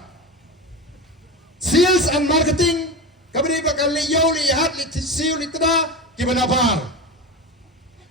Sales and marketing ke beri bakal liyau lihat siu litra di banabar.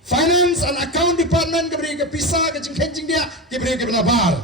Finance and account department ke beri ke pisah ke jengkencing dia ke beri ke banabar.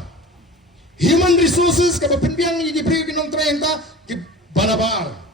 Human resources ke berpimpiang di beri ke nong train ta ke banabar.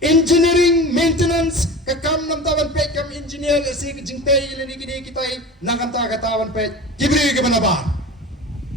Engineering, maintenance, kakam nam tawan pek kam engineer si jingtai leni gini kita nakam ta katawan pek kibri ke mana ba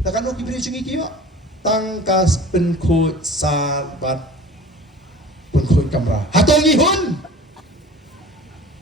takkan lo kibri jungi kiyo tangkas penkot sabat penkot kamera hatongi hun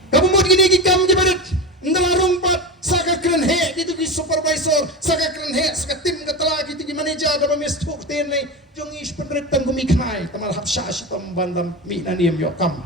kamu mod gini kikam jibarat ndalarung pat saka keren he gitu ki supervisor saka keren he saka tim katala gitu ki manager da mestuk ten nei jungi penretan gumi khnai tamal hapsha shitam bandam mi naniem yo kam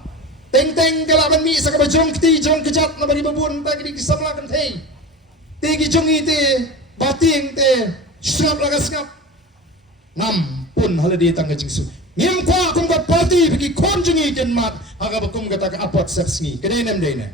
teng kalaban mi saka bajong kti jong kejat na bari babun ta ki samla kan thei te ki jungi te bating te shrap laga skap nam pun haladi tang ka jingsu ngim kwa kum ka party bigi kon jungi ken mat aga bakum ka ta ka apot sepsngi kene nem deine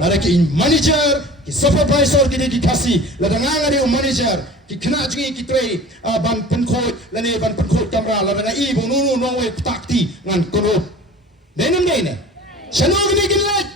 lada ki manager ki supervisor ki dikasih lada ngangari manager ki kena jungi ki trei ban penkot lane ban penkot kamera lada na ibu nunu nongwe takti ngan kono denem deine chano ni gilaj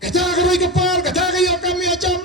kata karoi kapar kata kayo kami acham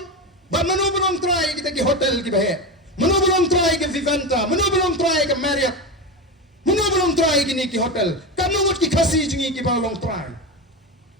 ban manu belum try kita ki hotel ki bahe manu belum try ki Vivanta manu belum try ki Marriott manu belum try ki ni ki hotel kanu ki kasih jungi ki belum try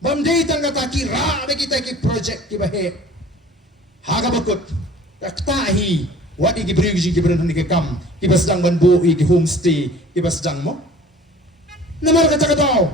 Bamdei tangga taki ra de kita ki project ki bahe haga bakut taktahi wadi ki beri ki beren ni ke kam ki basdang ban bo ki homestay ki basdang mo namar kata katao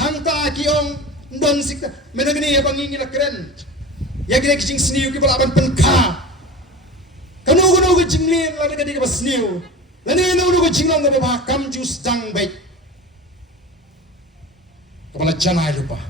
hangta ki ong ndong sikta menagni ya bangingi na keren ya ki jing sniu ki balaban penka kanu ko jinglin la de ki basniu lani no ko jinglong ko ba kam jus dang bai kepala janai lupa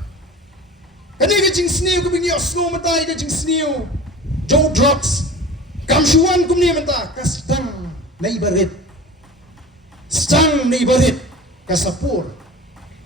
kani ke jing sniu ko bingi osno matai ke jing sniu jo drugs kam shuan kum ni menta kastang neighborhood stang neighborhood kasapur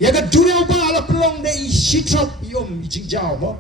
ya ka dunia ba ala pelong de shitrap yom jing jao mo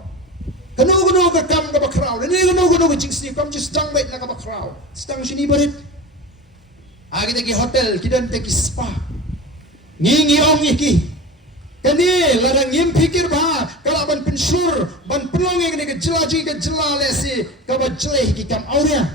kanu ka kam ka bakraw ni kanu ka jing sniu kam just stang bai na ka bakraw stang shini barit agi te ki hotel kidan te ki spa ngi om iki kani ladang ngim pikir bah kalau ban pensur ban pelong yang ke jelaji ke jelale si ka ba jeleh ki kam auria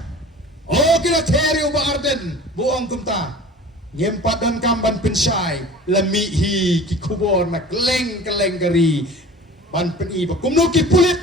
oh kira teri uba arden buong kumta Nyempat dan kamban pensyai lami hi ki kubor na keleng kari ban peni ba kumno ki pulit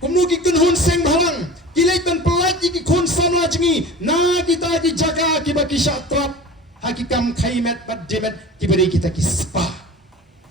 kumno ki kunhun seng balang kilai dan pelat ki kun sanwa jengi na kita ki jaga ki ba ki syatrat hakikam khaimat bad demet ki bari kita ki spa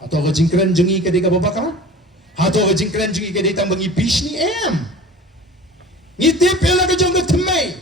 atau jingkran jengi ke deka babaka atau jingkran jengi ke deka bangi bishni ngitip ela ke jong thmai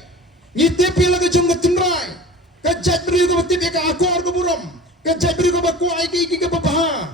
ngitip ela ke jong tnrai kajat beri ko batip ka akor ko buram kajat beri ko bakku ai ki ka babaha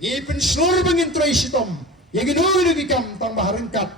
ni pen snor bangin trai sitom yang ginoi lagi kam tang baharengkat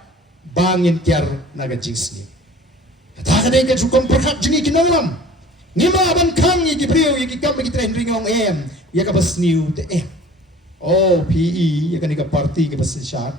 bangin kiar naga jingsni ta ka dei ka jukom perhat jingi kinolam ni ma ban khang ki brio ki kam ki trai ringong ya ka basniu te oh PE ya ka ni ka party ka basishat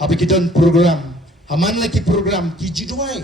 habi kidon program haman lagi program ki jidwai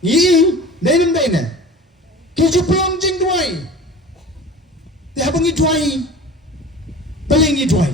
ni nenum daina Kiju pulang jing duai, dia bangi duai, paling duai.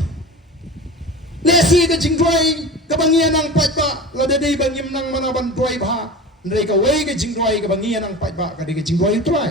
Lesi ke jing duai, kebangian nang pat ba, lada dei bangi menang mana ban duai bah. Mereka wei ke jing duai, kebangian nang pat ba, kadi ke jing duai duai.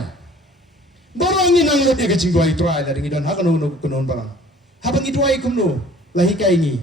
Borong ni nang lada ke jing duai duai, lada ngidon hak nu kunon barang. Habangi duai kumno, lahi kai ni.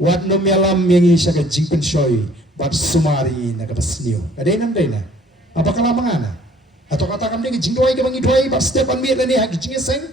Wat no melam yang isa ke jing pensoi, bat sumari na kapasniu. Kadai nam dai na. Apa kalamangana? Atau katakan dia jingdoi ke bangi doi bat setiap ambil ni hak jing seng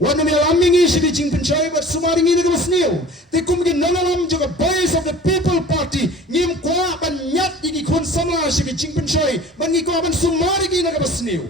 wan me lamingi sidi jing pencai bat sumaringi ne basniu te kum gi nanalam juga Voice of the People Party ngim kwa ban nyat gi kon sama sidi jing pencai ban gi kwa ban sumaringi ne basniu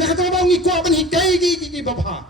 na kata bangi kwa ban hikai gi babha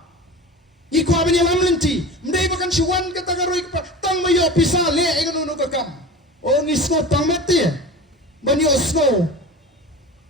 gi kwa ban lam lenti mdei bakan siwan kata garoi tang mayo pisa le e ganu no kakam o ngisno tang mati ban yo snow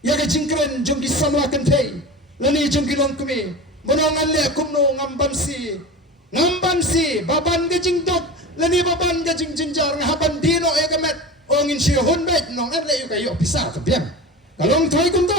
ya ke jingkren jom ki samla kentei lani jom ki long kumi monongan le kumno ngamban si baban ke jingdok lani baban ke jinjar ngaban dino e kemet ongin si honbet nong an le yu kayo pisah ke biang kalong thai kum ta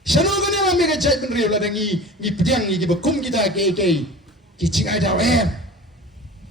shano ke ne lami ke jai ben riu la dangi ni pdiang ni ki bekum kita ke ki jing ai daw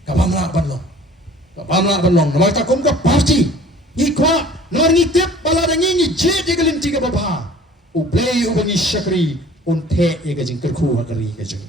ka bamla ban long nama ta kum ka party ni kwa nor ni tep bala dangi ni je de gelin tiga baba u play u bangi shakri un the e ga jing kerku hakari ga jing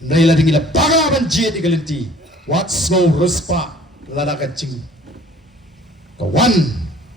nei la dangi la baga ban je de gelin ti what slow ruspa la da ka jing ka wan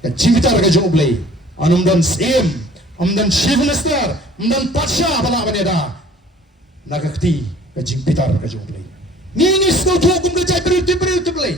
ka jimitar ga jing play anum dan sim dan chief minister dan patsha bala baneda nagakti ka jing pitar ga jing play ni sno to kum ga jai beri play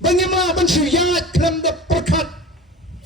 bangima ban shu ya klam da perkat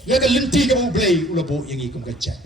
ya ga lenti ga play ulabo yang ikum ga jai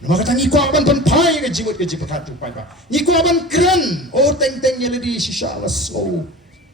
nama kata ni ko ban pan pai ga jimut ga jipat tu pai ba ni ko ban kran o teng ya ledi shisha la so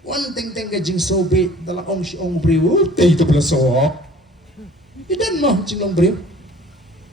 one teng ga jing so be dala ong shi ong bre o te to pla so idan mo jing ong bre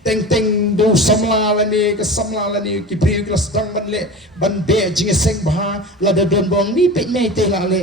teng do samla la ni ki bre ga stang ban le ban be jing seng ba la da don bong ni pe me te la le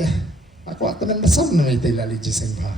aku akan nasam na te la le jing seng ba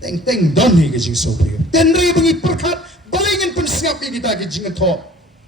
teng don ni ga jing so bre ten re bangi perkat balingin pensingap kita ki jing tho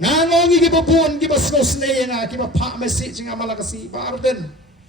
ngangong gi babon gi basno sne nga ki ba pha mesi jing amala kasi barden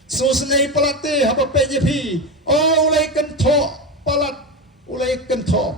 so sne palate haba pjp o ulai kan tho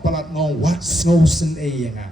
palat ngong wat sno sne nga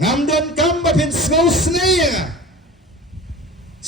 ngam don kam ba pin sno sne nga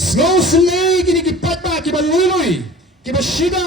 sno sne gi ki pat ba ki ba lului ki ba shida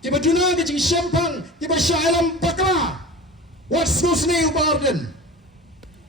ki ba duna gi jing shampang ki ba shailam pakla wat sno sne barden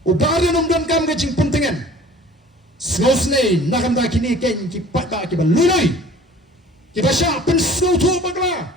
ubaran umdan kam ke jing pentingan snowsnay nakam da kini ken ki pata ki balulai ki basha pen snow tu bagla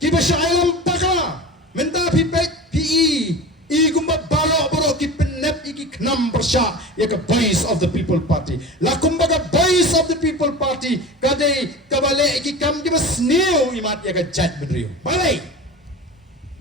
ki basha alam bagla menta pi pe pe I gumba baro ki penep iki knam bersha ya ke Voice of the People Party la kumbaga Voice of the People Party kade kabale iki kam ki basneu imat ya ke jat benriu balai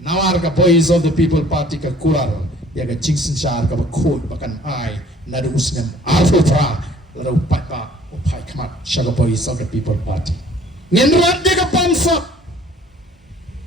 nawar ka Voice of the People Party ka kular ya ga jingsen shar ka khot bakan ai na du usnem arthra la ro pat ba o pai kamat shaga Voice of the People Party ngen rat de ka pansa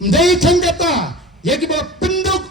ndai thangata ya ki ba penduk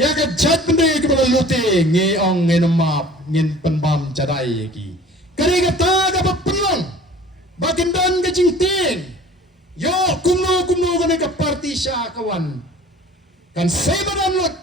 ya ga jat bende ki ba lote nge ong nge namap ngen penbam jadai ki kare ga ta ga ba pelong bakin dan ga jingten yo kumno ga ne ka party sha kawan kan sebaran lot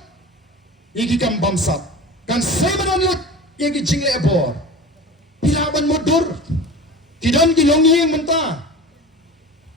iki kam bamsat kan sebaran lot ye ki jingle abor pilaban modur kidan ki longyeng menta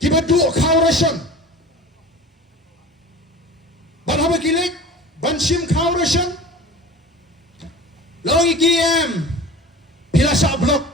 kibadu khawrashan ban haba kilek ban shim khawrashan longi kiem pilasa blok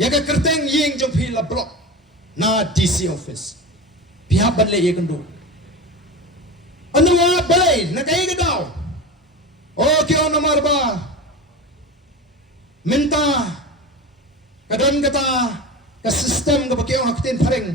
ye ka kerteng yeng jong pila blok na DC office pihak ban le ye kendo anu wa balai na kai ke daw oh kyo nomor ba minta kadon kata ka sistem ka pakyo hakitin pareng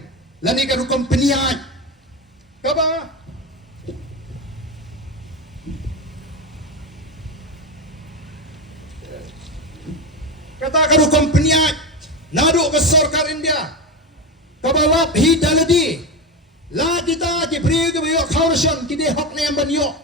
lani ka ru company aj ka ba kata ka ru company aj nadu ka sarkar India ka ba lap hi daladi la kita je bri ke yo khawrashan ki de hok ne ban yo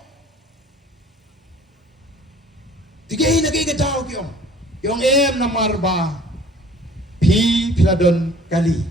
tigay na kay kataw kyong yung em na marba pi piladon kali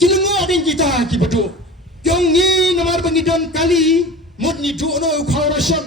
kinungo din kita kibadu yung ni na marba ngidon kali mud ni du no khawrashan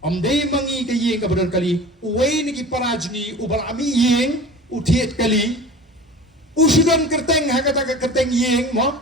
amdei mangi kayeng kabadon kali uway ni ki parajni ubal ami yeng utiet kali usudan kerteng hakata ka kerteng yeng mo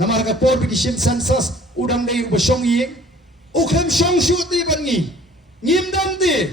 namar ka por bi shim sansas udang dei ubasong yeng ukham shong shuti bangi ngim dam ti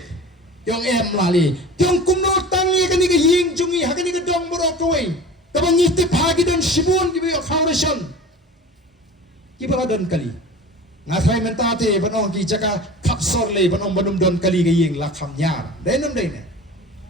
yung em lali yung kumno tangi kani ka yeng jungi hakani ka dong moro kawai kabang iti phagi don shibun ki bi khawrashan ki baladon kali ngathai mentate banong ki jaka kapsor le banong banum don kali ka yeng lakham nyar denum dei ne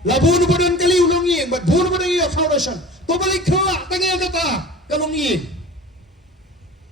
labun badon kali ulong yeng bat bun badon yo khawrashan to balik khala tangi kata kalong yeng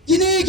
kini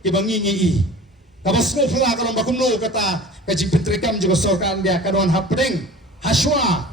ki bangi ngi kabas mo pula kalong bakumno kata kaji pentrikam juga sorkan dia kanuan hapdeng haswa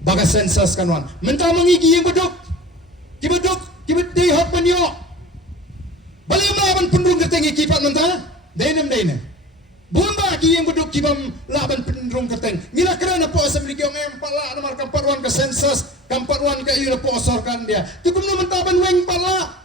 baga sensus kanuan menta mangigi yang beduk kibedei hak panyo bali laban pendung kerteng kipat menta denem bumba ki yang beduk kibam laban pendung kerteng ngila kerana po assembly kyong em pala nomor kamparwan ka sensus kamparwan ka yu po sorkan dia tikumno mentaban weng pala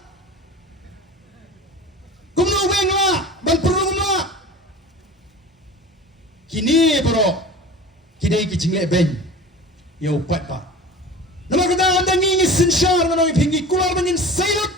kumno weng la ban perung la kini bro kidai ki jingle ben yo pat pa nama kata anda ngi sinshar manong pingi kular manin sailot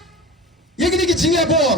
ye kini ki jingle bor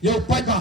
yo pat pa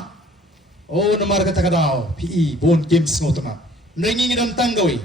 oh nama kata kadao PE bon games ngotoma ngi dan tanggawi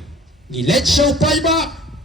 ni let show pat ba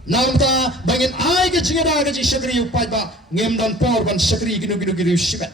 nam ta bangin ai ke jingle da ke shakri yo pat ba ngem dan por ban shakri ginu shibat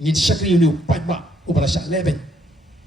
ni shakri yo pat ba ubara sha leben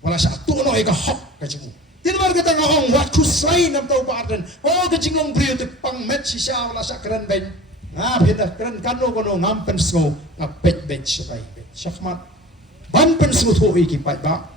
wala sa tuno ay ka hok kajimu tinwar kata nga ong wat kusay nam tau paarden oh kajingong brio te pang met si siya wala sa keren ben nga pinda keren kano kono ngampen sngo nga bet siya shakmat banpen sngo to iki pat ba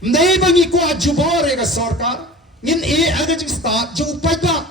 mday bangi ko ajubore ka sarkar ngin aga jing start jo pat ba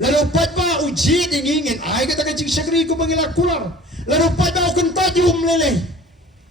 lalo pat ba uji dingin ay kata kajing shakri ko bangila kular lalo pat ba kunta jum lele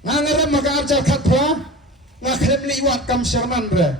nga ngaram mag-aarjar katwa nga krem liwat kam Sherman bre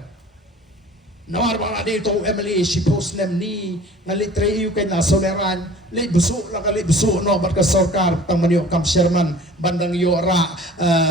nawar bala dito Emily si post nem ni nga litre yu kay na soleran li busu la kali busu no bar ka sarkar tang manyo kam Sherman bandang yo ra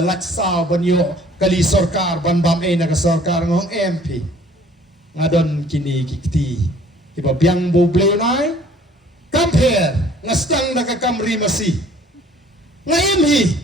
laksa banyo kali sarkar ban bam na ka sarkar ngong MP nga don kini kikti iba biang boble nai compare nga stang na ka kamri masi nga imhi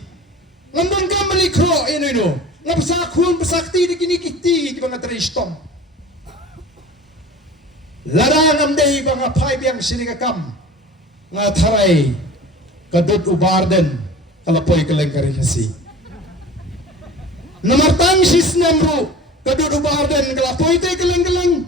ngandon kamali kro ino nga pasakun pasakti di kini kiti ki mga tristong larang day mga paibiyang sinikakam nga taray kadut ubarden kalapoy kalengkari kasi namartang sisnamro kadut ubarden kalapoy tay kaleng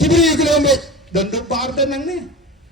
kibri kalembet dan dut ubarden nang ni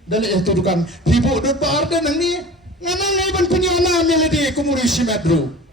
dali ito dukan hibo dut ubarden nang ni nga nang iban punyana miladi kumuri si Medro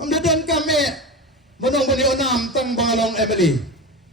amdadan kami manong banionam tang bangalong Emily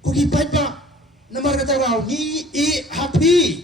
kugipat pa namar kata raw ni happy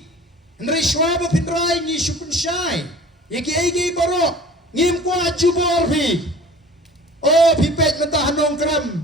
Andre shwaba pinray ni shupun shay yaki ay baro ngim ko ajubor bi oh pipet mata hanong kram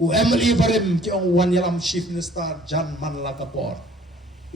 u Emily barim ki ong wan yalam chief minister Jan Manlakapor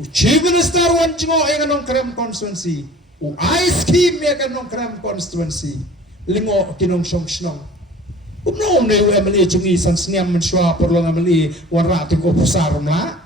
u chief minister wan jingo ay kanong kram constituency u ice cream ya kanong kram constituency lingo kinong song snong Umno ne UMLA jungi san seniam mensua perlu ngamli warra tu ko pusar mla.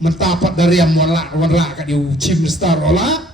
Mentapat dari yang warra ka di chief minister ola.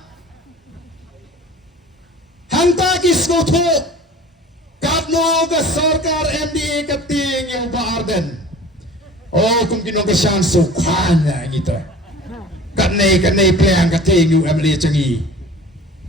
Hanta kisno to kadno ga sarkar MDA kating yang baarden. Oh kung kinong ka syan sukanya gitu. Kanay plan kating UMLA jungi.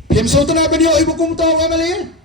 Piem so to na banyo ibu kum to UMLA.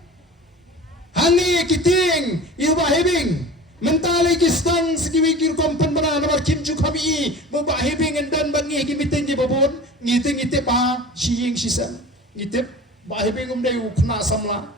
Hangi kiting iba hebing mentali kistang segiwikir kompen bana nabar kimju kami boba hebing dan bangi gimiting di babon ngiting pa siying sisan ngitip ba hebing dai ukna samla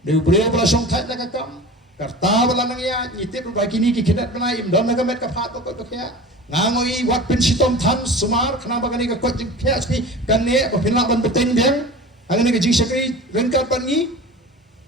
dai brea bala song thai na kam karta bala nang ya ngitip ba kini ki khidat bana im dam na gamet ka phat ko kya ngangoi wat pin sitom than sumar khana bagani ka koj khya ski kanne ba phila ban beteng beng angani ka jing sakri rengkat bangi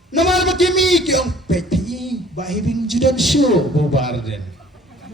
Namal bakimi kiong peti bahibing judan show bobarden.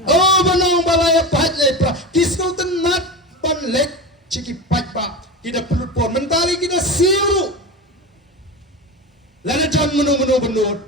Oh banong balaya pahat pra kisko tenat panlek ciki patpa kita pelut pon mentali kita siru. Lana jam menu benut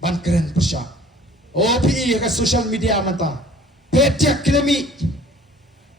ban keren persya. Oh pi ka social media mata. Petiak kilami.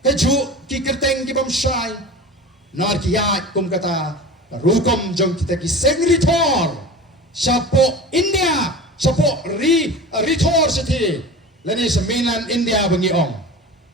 Keju ki kerteng ki bam syai. Nar ki ya kum kata rukom jong kita ki sengritor. Siapa India, siapa Ritor seti, lani seminan India bengi ong,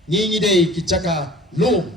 ngingi dei kicaka long.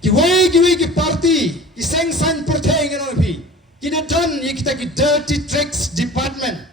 Kiwai ki party, ki seng sang perteng ngan pi, kita dan ye kita ki dirty tricks department.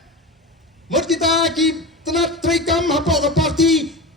Mot kita ki tenat trikam apa ke party,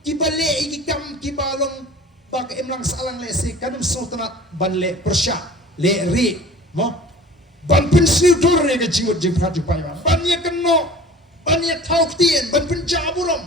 ki balik ki kam ki balong, bak emlang salang lesi kadum so tenat banle persya le ri, mo. Ban pensiu dur ne ke jingut jing phat jupai ban ye kenno ban ye thauk tien ban penjaburam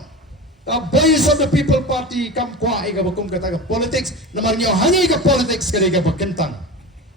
the voice of the people party kam kwa ai ga bakum kata ga politics namar nyo hangi ga politics kare ga bakentang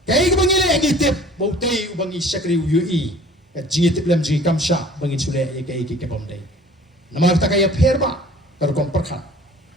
kai ga bangile ngitip bautai ubangi sakri ui ga jingitip lam jing kam sha bangin sule ye kai ki ke bom dai namar ta kai pherba kar kom perkhat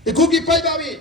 te ku ki pai bawi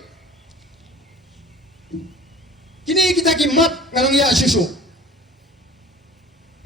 kini kita ki mat ngang ya susu.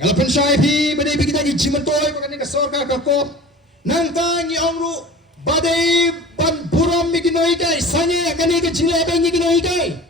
Kalau pensai pi badai kita di cimentoi pakai ke sorga ke kop nangkang ni omru badai ban buram mi kinoi kai sanye kani ke cile bengi kinoi kai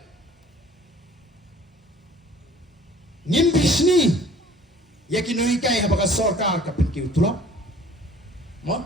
ngim bisni ya kinoi kai apakah sorga ke penkiu tulap mo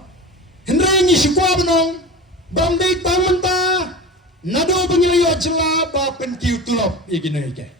hendrai ni sikwa benong bandai tamenta nado pengilayo jela ba penkiu tulap ya kinoi kai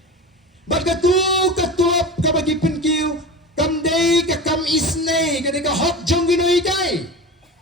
Bagatu katulap ka bagi penkiu kam dei ka kam isnei ka ka hot jong ginoi kai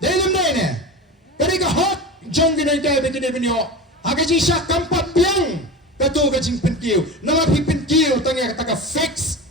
delem dai ne ka hot jong ginoi kai bagi ne binyo aga ji sha kam pat piang katu ka jing penkiu nama pi penkiu tang ya ka fix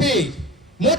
pay mot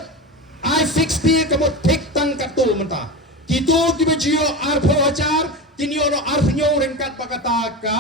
I fix pay ka mot tek tang katu menta kitu di bajio arpo ajar kinyo no arpnyo rengkat pakata ka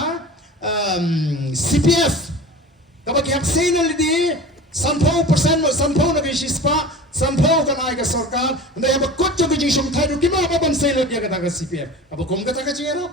CPF Kabagi haksenal di 10% mo 10% na gispa 10% kan ay ka sarkar nday ba kotjo gi jing thai ru kima ba ban sel dia kata ka CPF aba kom kata ka chero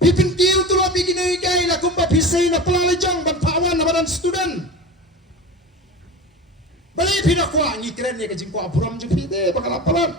pipin kiu tu lo bigi nei kai la kumba pisai na pala jang ban pawan na badan student bali pina kwa ngi kren ne ka jing ko apuram ju pide bakal apalan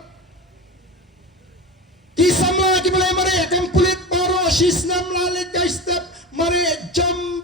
kisama ki balai mare complete paro shisnam lalit ka step mare jam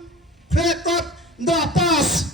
rekod nda pas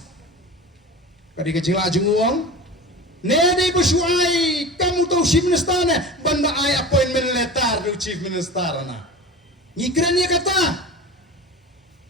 kadi kecil ajunguang nedi bersuai kamu tahu chief minister ne banda ai appointment letter do chief minister na ngikrannya kata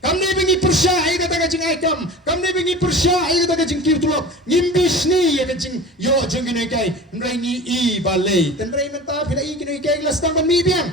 kamne bengi persya ai kata kajing ai kam ne bengi persya ai kata kajing kiu tulop ngimbis ni ya kajing yo jeng gini kai ndrai ni I balai tendrai menta phila I gini kai las tang mi biang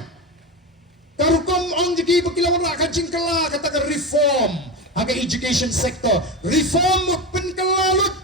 karukom ong jiki pakilawan ra kajing kala kata ka reform aga education sector reform pen kalalut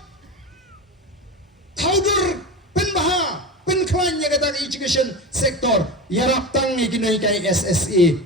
thaudur pen baha pen klan ya kata education sector yarap tang ni gini kai SSA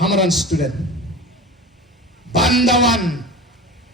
hamaran student bandawan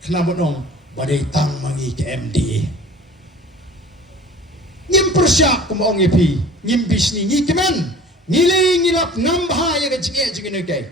kenapa nong badai tang mangi ke MDA ngim persyak kumong epi ngim bisni ngi kemen ngilay ngilap nambah ya ke jingi kai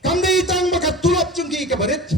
kamdai tang baka tulap jungki ke barit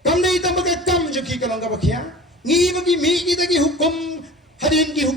kamdai tang baka kam jungki ke langka bakia ngi bagi mi kita ki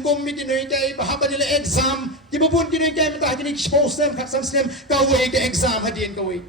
kum mi kinoi kai bahaba nila exam kibabun kinoi kai mentah kini exposem kat sam snem kawai ke exam hadin kawai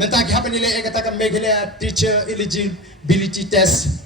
mentah haba nila kata ka megala teacher eligibility test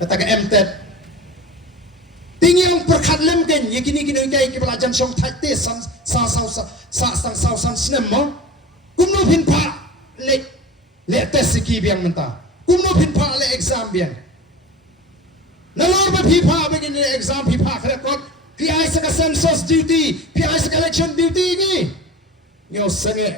kata ka MTET tinggi yang perkhatlem kan yakini kinoi kai ke pelajaran song thai te sam sa snem mo kumno phin pha le test ki biang mentah kumno phin pha le exam biang nalor ba phi pha begin le exam phi pha khare kot pi sa ka census duty pi sa ka election duty ni yo sange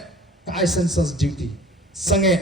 ka census duty sange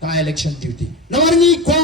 ka election duty nawar ni kwa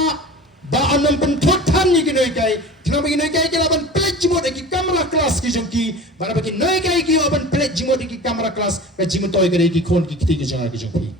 ba anam pen thotan ni kinoi kai kina begin noi kai ke laban plate jimot ki camera class ki jongki bara begin noi kai ki oban plate jimot ki camera class ka jimot toy kare ki khon ki kiti ki janga ki jongki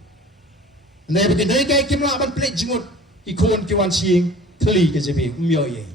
nei begin noi kai ki mla ban plate jimot ki khon ki wan sing thli ke jebi myo ye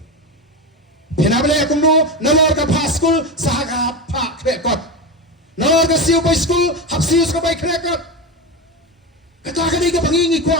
Penabele kumno nalor ka pha school sahaga pha kre kot nalor ka siu boy school hapsius ka bai kre kot kata ka ni ka bangingi kwa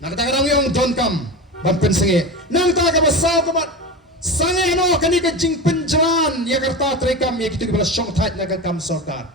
na kata ka yung don kam ban pensenge nang ta ka basal ka mat sange no kani ka jing penjalan ya karta trekam ya kitu ka shong thai na ka kam sarkar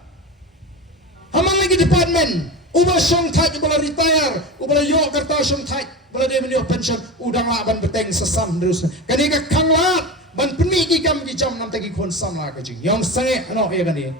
hamang lagi department uba shong thai ubala retire ubala yo karta shong thai bala de menyo pension udang la ban beteng sesam terus kani ka kanglat ban peni ki kam ki jam nam ta ki khon sam la ka jing yong sange no ya kani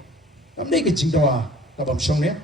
kam de ki jing dawa ka bam shong ne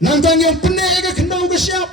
nang tang yong pene ka khendau ka siap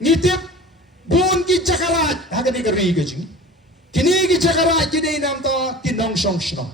ngitip bon ki chakarat ha kani ka ri ka jing kini ki chakarat ki de nam ta ki nong shong shong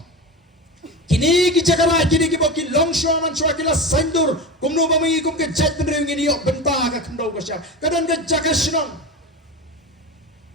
kini ki chakarat ki de ki bo ki long shong man chwa ki la sandur kumno ba mi kum ke chat ben reng ni yo benta ka khendau ka siap kadan ka jakashong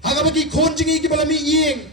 ha ka ba ki khon jingi ki bala mi yeng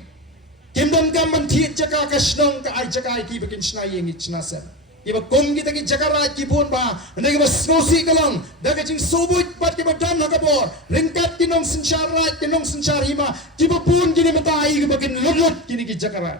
Kimdam kam manthit jaka ka shnong ka ai jaka ki bakin shnai yeng ichna sen iba kom kita ki jaka ra ki bon ba ne ki snosi kalong daga jing sobut pat ki badan ha ka bor ringkat ki nong sinchar ra ki nong sinchar hima ki ba pun ki ni mata ai ki bakin lulot ki ni ki jaka ra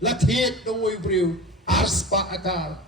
lathit do oi briu ars pa akar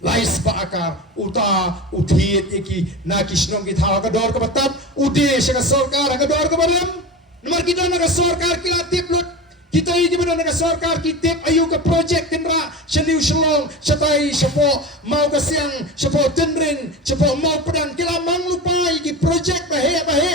lais pa akar uta uthit ki na ki shnong ki tha ka dor ka batat ude se ka sarkar ka dor ka baram nomor kita na ka sarkar ki latip lut kita ini benar negara sarkar kita ayu ke projek kendra shaniu shalong shatai shapo mau ke siang shapo tendring shapo mau pedang kila mang lupa iki projek bahe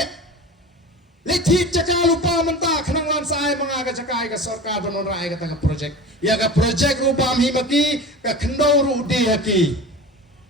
leti caka lupa mentah kenang lan sai mengaga cakai ke sarkar benar rai kata ke projek ya ke projek lupa mi maki ke kendau ru dia ki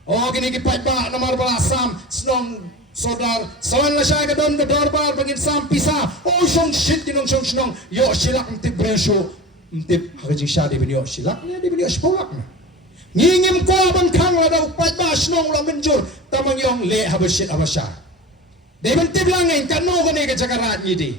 oh gini ki paiba nomor belasam snong Saudar, sawan la syai kadon ke dorbar bangin sam pisa. Oh shong shit kinong shong shnong. Yo silak mtip bresho. Mtip hajing syadi bin yo silak. Ni di bin yo spolak na. Ngingim ko ban khang la daw pat ba shnong la menjur. Tamang yong le habasit habasya. Dai ban tip langeng kanu ko ni ka jakarat ni di.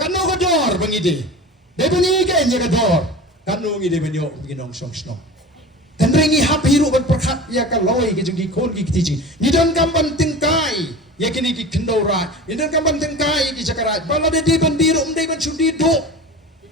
Kanu ko dor bangi di. Dai ban ni ka ni ka dor. Kanu ngi di bin yo kinong shong shnong. Tendrengi hap hiru ban perkhat ya ka loi ki jung ki khon ki tiji ni don kam ban tingkai ya kini ki kendau rat ni don kam ban tingkai ki jakarat bala de di ban diru mdai ban sudi do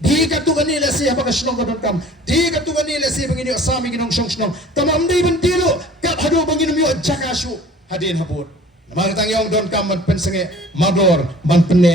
di ka tu ani la si apa ka shnong ka don kam di ka tu ani la si bangini asami ki nong shong shnong tamam mdai ban diru kat hadu bangini mi jakashu hadin habur namar tang yong don kam ban pensenge mador ban penne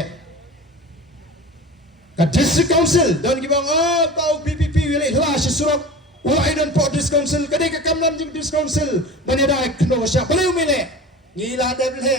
ka district council don ki bang oh tau PPP wile hla surok Wala don po dis council kadai ka kamlam jing dis council bani da kno sya baliu mile ngila da ble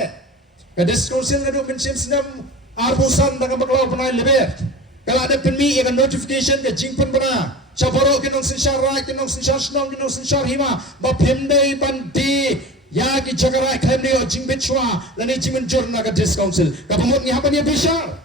ka dis council na do pension sinam arbusan da ka baklo panai lebe kala da penmi ya notification ka jing pen bana chaboro kinong sinshar ra kinong sinshar snong kinong sinshar hima ba phemdei bandi ya ki jagara khamni o jing betchwa lani jimen jorna ka dis council ka pamot ni hapani bishar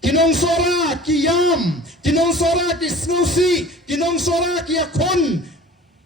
Kinong sora ki yam, kinong sora ki snusi, kinong sora ki akon.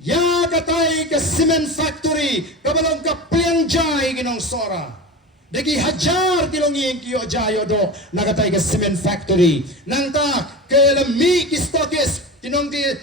Ya katay ka cement factory, kabalong ka pianjay kinong sora. Dagi hajar kilong yin kiyo jayo do, nakatay ka cement factory. Nangta kelami ki stokis, kinong ki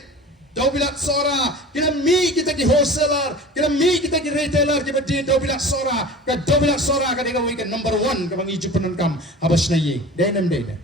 dobilat sora, kinami kita ki wholesaler, kinami kita ki retailer, ki badi dobilat sora, ka dobilat sora ka dikawi ka number 1 ka bangi jupanon kam habas na yi. Denam dena.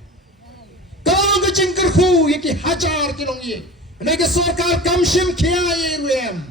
Kalau ka jingkar hu yaki hajar kilong yi. Nega sarkar kamshim kiya yi ruem.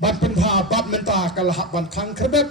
Ban penha bat menta kalahap ban kang kerbet.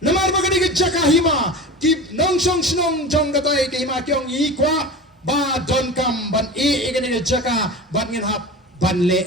Namar bagani ki jakahima ki nong shong shnong jong gatai ki hima kyong yi kwa ba don kam ban ikan ini jaka ban ngin hap ban le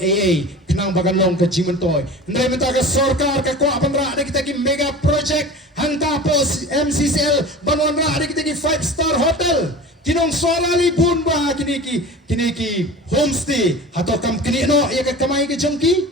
kenang bagan long ke jimentoy ndai menta ke sarkar ke kwa panra ada kita ki mega project hang tapos MCCL banwan ra ada kita ki 5-star hotel kinong sorali bun ba kini ki homestay hato kam kini no ya ke kamai ke jongki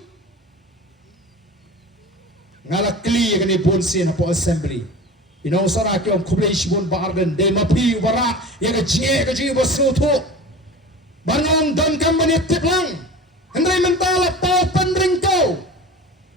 ngala kli ya kini bun sin hapo assembly inong sara ki om kublai shibun barden de mapi wara ya ke ji basu tu banong don kam bani tiplang Hendrai mentala tau penringkau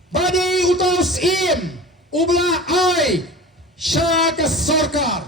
badi utos im ubla ai syaka sarkar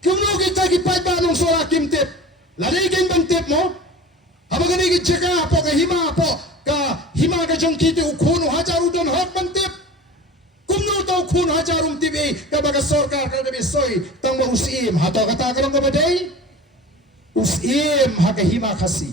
kumno kita ki pajba nong sora kim tip lari gen ban tip mo abagani ki jaka po ka hima ka jong kiti ukunu hajaru don hok ban tip kumno tau kun hajarum tibi ka baga sarkar ka debi soi tang mo usim hato kata kalong ka badai usim haka hima khasi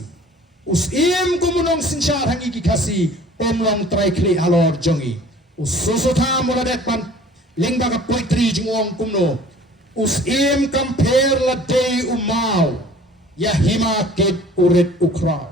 usim kumunong sinsyar hangi kikasi omlong traikli alor jongi ususutha muladet pan lingba ka poetry jingong kumno usim compare la day umau ya hima kit urit ukraw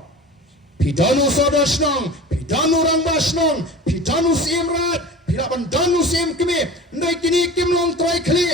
pidanu sodasnong pidanu rangbasnong pidanu simrat pidaban danu sim kime ndai kini kimlong traikli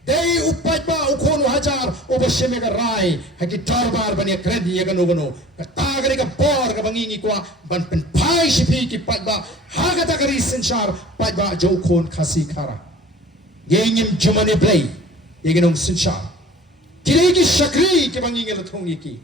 Dei upat ba ukonu hajar ubasheme ka rai haki tarbar bani kredi ya gano kata gari ka bor ka bangingi kwa ban pen pai shipi ki pat ba haga ta gari senchar pat ba jo kon khasi khara yengim jumane play ye gano senchar kire ki shakri ki bangingi la thongi ki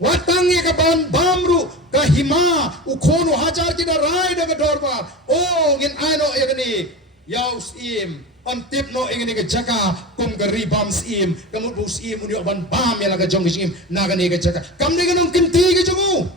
watang ye ka ban bamru ka hima ukonu hajar ki da rai da ka dorbar o ngin ano ye gani yaus im on tip no ingin ke jaga kum ke ribam sim kamu bus im uni ban bam ya laga jong sim naga ne ke jaga kam ne ganong kinti ke jongu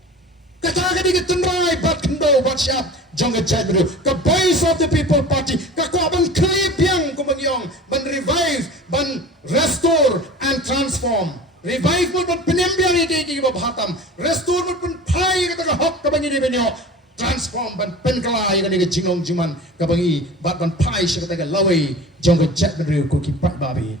kata ke di ke tunrai bat kendo bat syap jong ke jadru ke voice of the people party ka ko ban klip yang ko bangyong ban revive ban restore and transform revive mo ban penembiang ide ki ba bhatam restore mo ban phai ke ta hok ka bangi de benyo transform ban penkala yang ada ke jingong juman kabangi bat ban pai syakata ke lawai jong ke jet bedru ko ki pat babi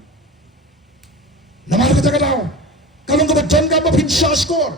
namar kata kadau kalong ke badan ka ba pin shashkor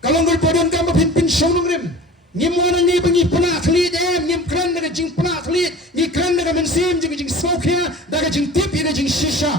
kalong ke badan ka ba pin shonung rim ngimwana ni bangi pana khlit em ngim kran ke jing pana khlit ni kran ke mensim jing smoke ya da ke jing tip ya jing shisha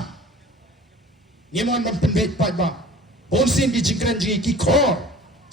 ngimwan ban pin bet pat ba bonsin ki jing kran jing ki kor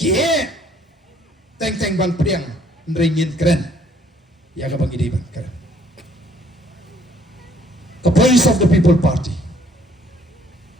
ki teng ban priang ringin keren ya ka bangi ban keren the voice of the people party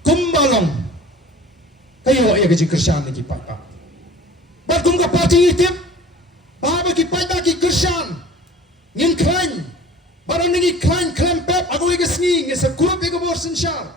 kumbalong kayo ya ka krisyan ni papa bat kum ka party itip baba ki papa ki krisyan ngin kren baron ni kren pep ago ka sngi ngi sa kup ka borsin shar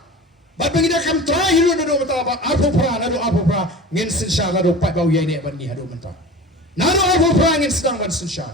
bat bangi da kam trahilu na do mata ba arpo pra ngin sin shar na do papa uyai ne ban ngi hado mata Naro aku perangin sedang ban susah.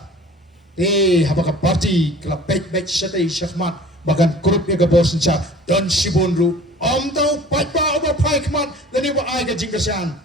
Habaka parti kelap baik syatai syahmat bagan kurup ya gabor susah dan shibunru. Tau patba oba paikmat dan ibu ai ke jingkasian.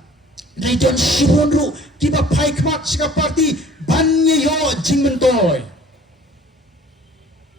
Dari dan shibunru kiba paikmat sika parti banye yo jingmentoy.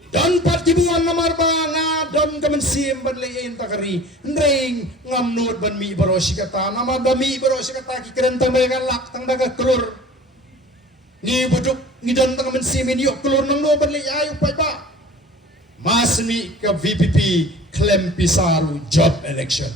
Dan parti buan namar banga dan kemensim ban lein takari. Ndring ngamnut ban mi barosi kata nama ban mi barosi kata ki kerentang mereka lak tang daga kelur. Ni buduk ni dan tang mensim ni yok kelur nang no ban le ayu pai ba masmi ke VPP klaim pisaru job election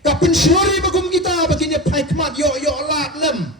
ka pensyuri bagum kita baginya paikmat yo lat lem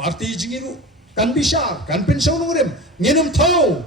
parti jingiru kan bisa kan pensau nurem ngenum tau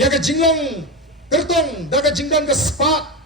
ya ka jinglong kertong daga jingdan ka spa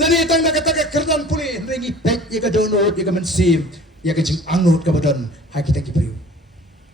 lani tang daga taga kerdan puli rengi pek ya ka download ya ka mensim ya ka jing angut ka badan ha kita ki priu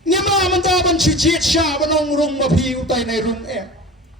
Nyama mentaban cuci sya banong rung mapi utai nai rung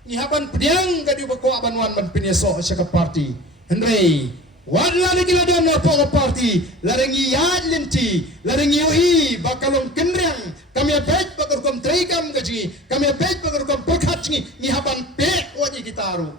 ni haban pediang kadi bako abanwan man pineso sya ka party Henry wadla ni kila dan na po party larengi yad linti larengi ui bakalong kenrang kami abet bakar kom treikam gaji kami abet bakar kom perkhat ni haban pek wadi gitaru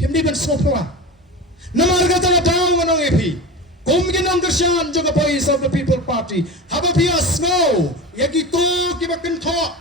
himdi ban sopla namar kata daw manong epi Kumginang Krisyan juga voice of the people party. Haba pia snow. Yagito kibakinto.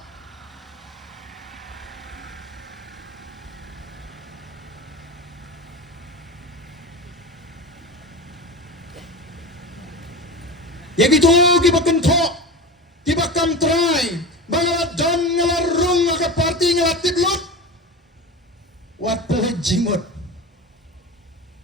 Yagito gibakanto, gibakam try, bangalat John ngalarung nga party nga tiblot. Wat jimot.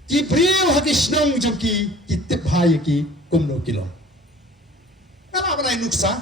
Kipriyo hakisnong joki kitip hayaki kumno kilo. Kala ba na nuksa?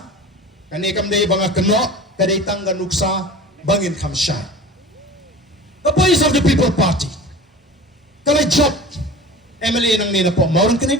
Kani kam day banga keno, kaday tangga nuksa bangin kamsya. The voice of the people party. Kala job MLA nang nina po maurang kaning.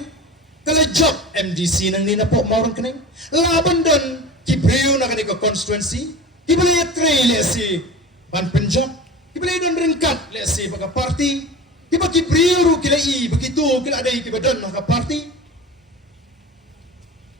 Kala job MDC nang nina po maurang kaning. Laban doon kipriyo na kaniko constituency. Kibalay trail si Ban Punjab. Kibalay doon ringkat si baga party. Kiba kipriyo kila begitu kila aday kiba doon naka party.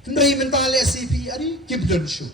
Hendray mentale CP ari Kim Don Show.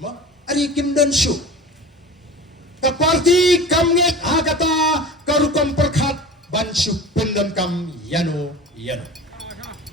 Ma ari Kim Don Show. Ka party kamnget agata karukam perkhat bansuk pendam kam yano.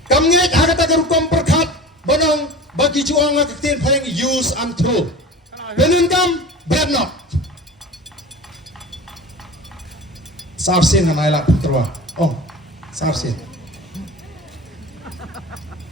Kamnget agata karukam perkhat banong bagi juang ngaktin paling use and throw. Penun kam bernok. Sarsin na naila putrawa. Oh, sarsin.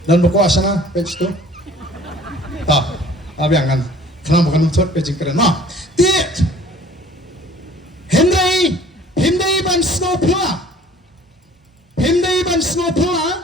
Dan buku asana page 2. Tak, abang kan. Kenapa bukan untuk page keren? Nah, tiat. Hindai ban snowplow. Hindai ban snowplow.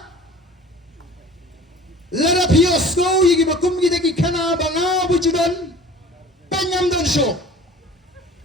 Lara pio snow yigi bakum gida ki kana banga bujudan. Penyam dan show.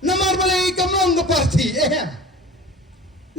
Namar balai kamong ke party.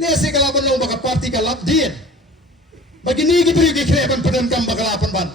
Lesi kalaban long baka party kalap dia. Begini gibri gikreban padan kam bakalapan ban.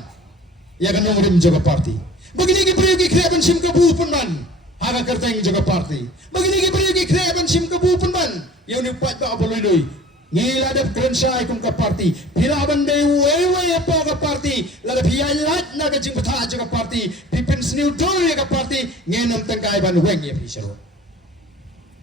Ya kan nongrim jaga party. Begini gibri gikreban sim kabu pan. Haga kerteng jaga party. Begini gibri gikreban sim kabu pan. Ya ni pat ba aboloi. Ngila dap krensai kum ka party. Piraban de wewe apa ka party. Lada pialat na ka jing bata jaga party. Pipin sniu dol ka party. Ngenam tengkai ban weng ya pisaro.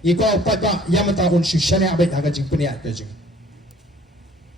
Iko pat ba yamata kun shushane abet haga jing punya ka jing.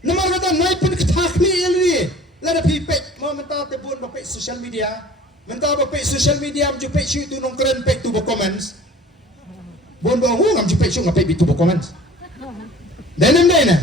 Namar kata naik pun ketakli elri. Lada pipet mau mentah tebun bapek social media. Mentah bapek social media am jupek syu tu nong keren pek tu bo comments. Bon bo ngu am jupek syu ngapek bitu bo comments. Denem dena.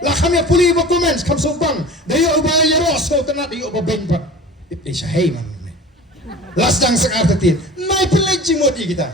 La kami puli bo comments kam sobang. Dayo ba yaros ko tanat dayo ba beng pa. Ipesha hey man. Lastang sakartatin. Naik pelaj modi kita.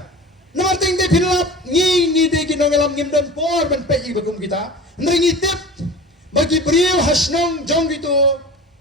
Namar ting de pinlap ni de ginongalam ngimdan por ban pek ibagum kita. Nringi tip bagi beliau hasnong jong gitu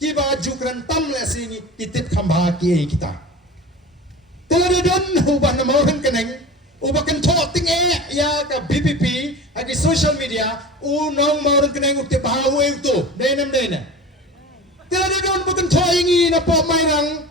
kiba jukran tam lesini kitip khamba ki kita telada don uban namauran keneng ubakan thotting ya ka BPP agi social media unong mauran keneng ukte bahawe itu denam dena telada don bukan thoingi na po mairang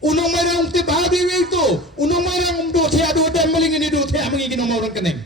unong mairang ukte bahawe itu unong mairang do thia do dem malingini do thia mangi ginong mauran keneng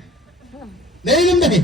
denam dena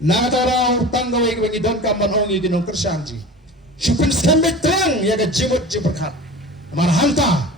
Nagataraw tanggaway ko ngidon ka manongi ginong kersanji. Supin skambet terang ya ka jimut jiberkat. Marhanta.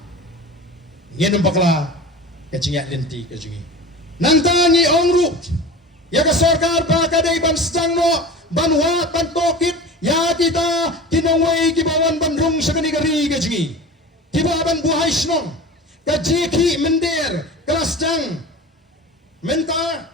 Ngenum bakla ka jingat lenti ka jingi. Nantangi ongru ya ka sarkar pa ka day ban stangno banwa ban tokit ya kita kinaway kibawan bandrung sa kanigari ka jingi. Kibaban buhay snong ka jiki mender kalastang menta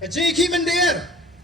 Jeki mendir,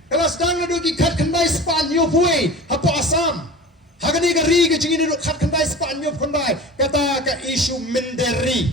kelas dang nado ki kat kendai Spanyol buai, hapo Asam, hagani gari ke jingin nado kat kendai Spanyol kendai, kata ke isu menderi,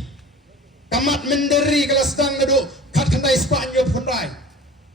kamat menderi kelas dang nado kat kendai Spanyol kendai,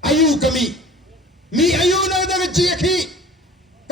ayu kami, mi ayu nado ke jeki,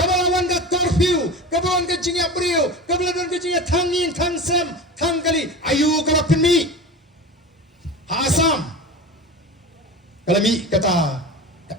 kabalawan ke curfew, kabalawan ke jingi April, kabalawan ke jingi tangin tangsem, tangkali, ayu kalapin mi, Asam. Kalau mi kata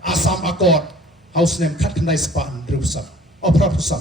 Asam Accord, House name kat kendai sepan berusaha, operapusan.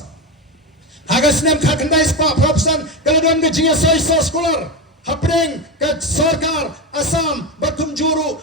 Hagas name kat kendai sepan operapusan. Kalau dalam kejinya soy sekolah, hapeng ke sarkar Asam berkunjuru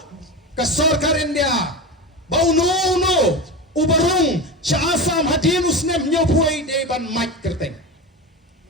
ke sarkar India. Bau no ubarung si Asam hadirin usnem nyopuai deban mic kerteng.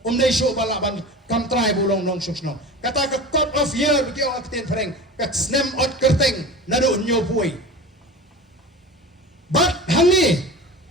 Dai show balaban kam try bulong nong susno. Kata ke court of year bagi orang ketin pereng. Kat snem out kerteng nado nyopuai. But hangi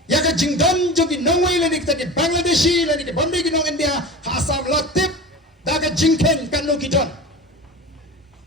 ya ka jingdam jogi nongwai lani kita di Bangladeshi lani di Bombay ginong India Asam latip daga jingken kanu kijon.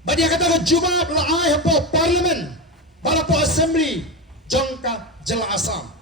But ya kata ke jubab la ai hapo parliament bala po assembly jongka jela Asam.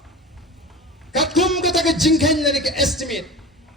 katum kata ke jingken lagi ke estimate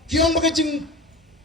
kiong baka jing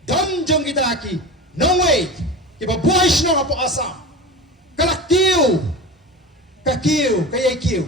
dan jong kita aki no way kiba buhay sino apo asam kalak kiu kakiu kaya kiu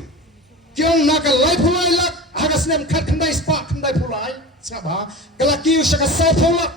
kiong naka lai pulai lak hagas nem kat kandai spa kandai pulai saba kalak kiu shaka sa pulak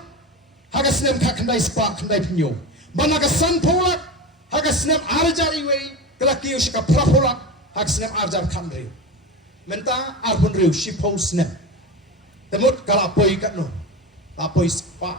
hagas nem kat kandai spa kandai pinyo banaka san pulak hagas nem arjar iwe kalak kiu shaka pra pulak hagas nem arjar kandai menta arpun riu shipos nem temut kalapoi kat no lapoi spa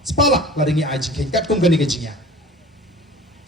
spala ladingi aji ken kat kum gani gejingya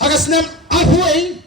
hagas nem arpoi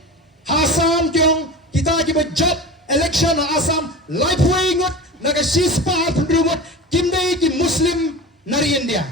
hasam kyong kita ki job election asam lifeway ngot naga sispa arpun riu ngot kimdai ki muslim nari India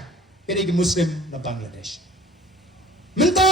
kini ki muslim na Bangladesh menta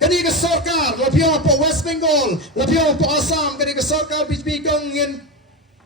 kani ke sarkar lapio po West Bengal lapio po Assam kani ke sarkar bijbi kong ngin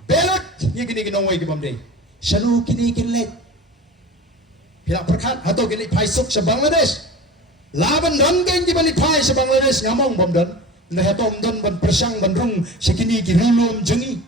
berak ye kini nongway ki bamde shalu kini kinlet pila perkat atau kini paisuk sa Bangladesh laban don geng ki bani pai sa Bangladesh ngamong bamdan na hatom don ban persang ban rung sekini ki rilum jengi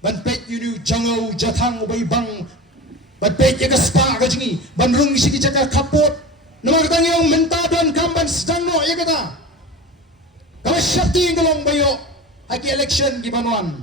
ban pet yunu jangau jatang bai bang ban pet ye ka spa ka jengi ban rung siki jaka kapot nama kita yang minta dan kamban sedang no ya kata kalau syakti ngolong bayo haki election di banuan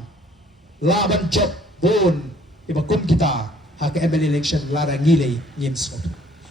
laban job bon ibakum kita haki ML election lara ngilay nyims ko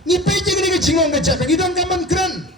ni peje gini ke jingong ke jaka ngidang kamban keren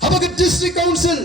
haba ke district council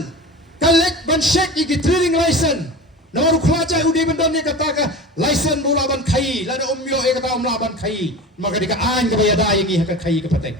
kalek ban shek iki drilling license nama ruklaja udi bendon ni kata ka license bola ban khai lada umyo ya kata laban khai maka dika an ke bayada yangi haka khai ke pateng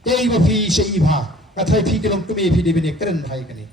Ei ba phi sei bha ka thai phi kilong kume phi de bene kren thai kani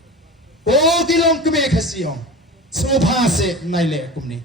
o kilong kume khasiong so pha se nai le kumni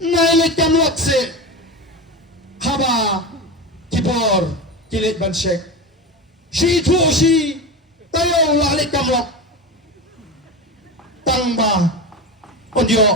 nai le kamlok se haba kibor kilet ban shek shi thu shi tayo la le kamlok tangba ondio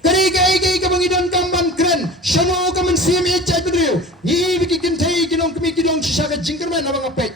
kari gai ka bangidon kamban kren shano kaman sim e chai bedriu ni biki kin thai kinong kmi kidong shisha ka jingkerman abang apet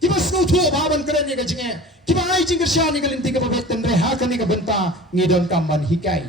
kiba snow thu baban kren ni ka jinge kiba ai jingker sha ni galinti ka babet ten re ha kani ka benta ngidon kamban hikai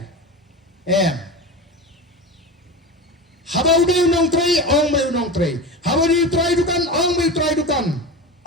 habau de nong trai ong mai nong trai habau ni trai dukan ong mai trai dukan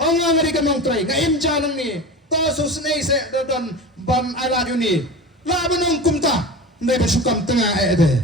ong ngari ka nong trai ngaim janang ni ta so snei se don ban ala ni la banong kumta Ndai masukam tengah ede,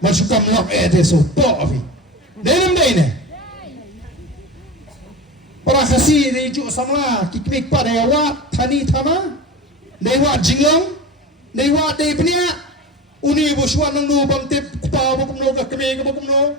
masukam lok ede so po afi. Denam dai ne. Para khasi ni ju samla kikmik pa dai wa thani thama, dai wa jinglong, dai wa dai pnia. Uni buswan nang no bam tip pa bo kum no ka kme ka bo kum no.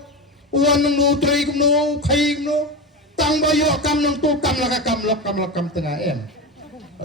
Uwan nang no trei kum no, khai kum no. Tang ba yo kam nang tu kam la kam tengah em.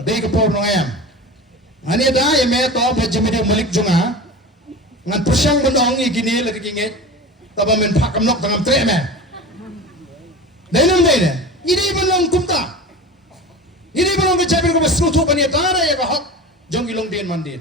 Dai ka por no em. Ani ada yang me to bajamide malik junga ngan persang bendong igini lagi ginget taba men phakam nok tangam tre me denam dene ini belum kumta ini belum ke jabir ko basru thu bani tara ya ka hak jong ilong den mandin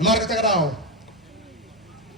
namar kata kadau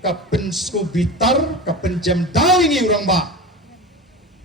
kapen sko bitar kapen jam daw ingi urang ba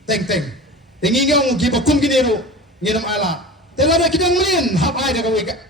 teng tengi ngong gibakum gini ro nginam ala telada kidang melin hap ai daga wika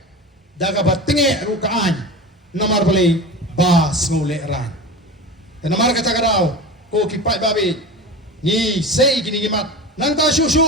daga batinge rukaan namar balay bas ngule ran namar kata kadau ko kipai babi ni sei gini gimat nang ta shushu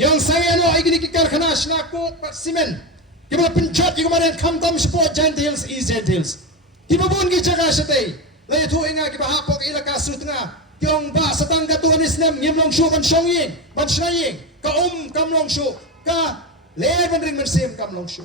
yang saya no ay gini kikarkhana shna ko simen kibla pinchot igumaren khamtam sport giant hills east hills kibabun gi jaga sate lay thu inga kiba hapok ila kasutnga kyong ba satang katuan islam ngimlong shu kan shongyin ban shnaying ka kamlong shu ka le ban ring mersim kamlong shu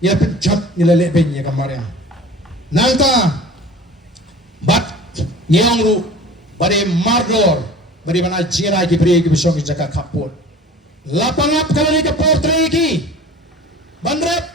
ya pencap nilai ben ya kemarin nanta bat nyong ru bare mardor bare mana jira ki bre ki besok jaka kapot lapangap kali ke portrait ki bandrep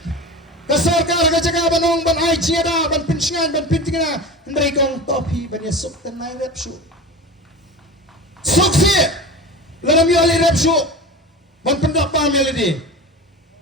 ke sarkar ke jaka banong ban ai jira ban pensingan ban pintinga ndai kong topi ban ya sok tenai rep shu sok si lalam yo ali rep shu ban pendak pam ya di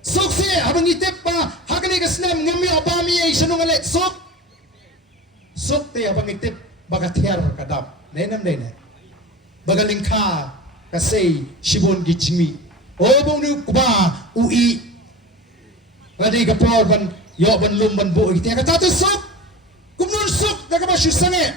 Sukse abang itip pa hakani kasnam ngami abami ay sanong alit sok te abang itip bagather kadap nenam nene bagaling ka kasi shibon gichmi obong ni kuba ui radi kapor ban yo ban lum ban bu iti kata tu sok kumnun suk daga ba sange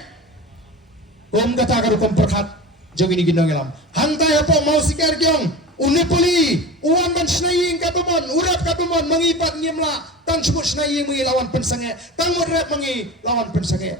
kom kata karu kom perkat jong ini ginong ilam hangtai apa mau sikar gyong unipuli uan ban snaying kabumon urap kabumon mengipat ngimla tang sebut snaying mengilawan pensange tang urap mengilawan pensange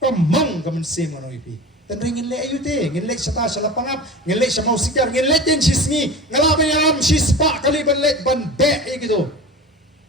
komong kamen sim ngono ipi tan ringin le ayute ngin le sata sala pangap ngin le sa mau sikar ngin le ten sisngi ngalaban yam sispa kali ban le ban be gitu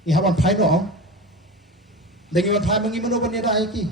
ni hawan phai no dengi ban phai mengi mano ban ya dai ki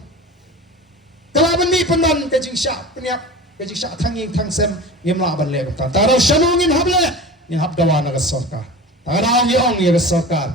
kalaban mi pandan ka jing sha peniap ka jing sha thanging thang sem ngimla ban le ban ta ro shanungin hable ni hab dawana ka sarkar tarang yong ya ka sarkar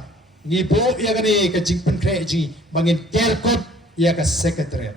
ni po ya gani ka jing pen kre ji bangin kerkot ya ka secretary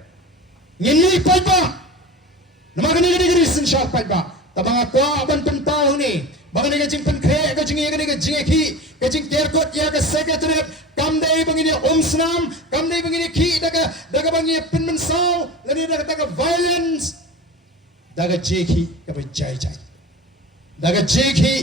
ngini paiba namagani gani sin sharp paiba tabang akwa ban pentau ni bangani gajing penkre gajing yagani gajing ki gajing kerkot ya ka secretary kamdai bangini omsnam kamdai bangini ki daga bangi penmensau lani daga violence daga jeki ka jai jai daga jeki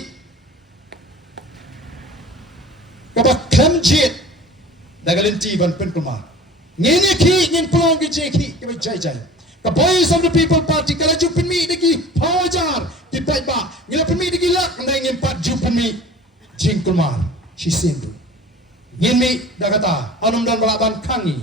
ka ba khamjit daga lenti ban penkulma ngini ki ngin pelong ki jeki ka jai jai ka boys of the people party kala jupin mi deki pawajar ki paiba ngila pemi deki lak ndai ngin pat jupin mi jingkulmar si sindu ngin mi dagata anum dan balaban kangi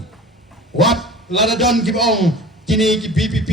wat ladadon ki bong kini ki BPP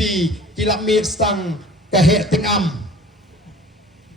ki lak mi stang ka he tengam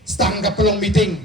stang ka pelong meeting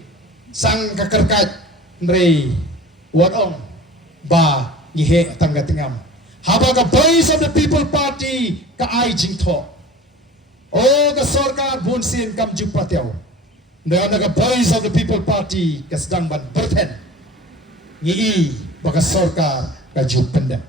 sang ka kerkat ndrei wat ong ba ni he tangga tengam haba ka boys of the people party ka ai jing tho o ka sarkar bun sin kam ju patyao na ka boys of the people party ka sedang ban berten ni i baka sarkar ka ju pendem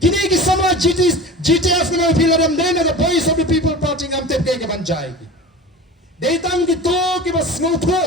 kini ki sama GTF na pilaram den na boys of the people party ngam tep ke ban jai dei tang ki to ki bas ngotho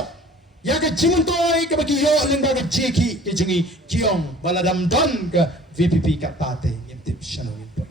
ya ka jimun toy ka bagi yo lengba ka jeki ke jingi kiong baladam don ka VPP ka tate ngintip shanongin po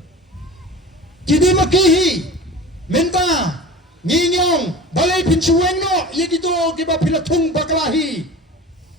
kini makihi menta nginyong balay pinsuwen no yagito kiba pilatung baklahi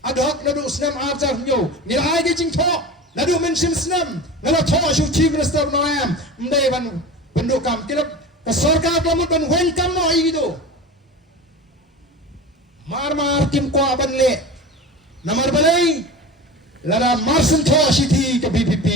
adhok na do usnam arjar nyo nilay ka jing to na do mensim snam ngala to shu chief minister no am mday ban pendukam kila ka sarkar kamut ban welcome no yagito mar kim ko abanle namar balay lara marsen tho asiti ka BPP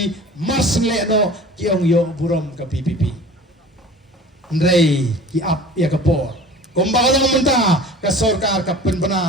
marsen le no kiong yo burom ka BPP ndrei ki ap ya ka por kombalong menta ka sarkar ka penbana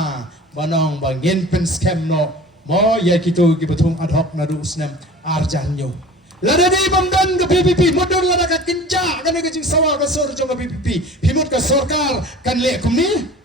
banong bangin pen scam no mo ya kitu ki betung ad hoc na du usnam arjan yo lara dei bamdan ka BPP modor lara ka kinja kana ka jing sawa ka sor jong ka BPP himut ka sarkar kan le kumni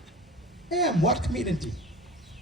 buat community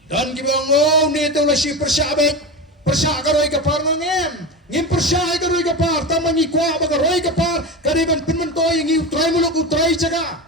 dan gibang ni tu lah si persya karoi kapar nangem ngim persya karoi kapar tamangi kwa bagaroi kapar kariban pinmentoi ngi utrai muluk utrai jaga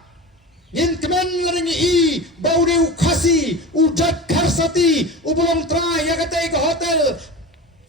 ngin kemen laringi i bauri ukhasi ujat kharsati ubulong trai ya katai ka hotel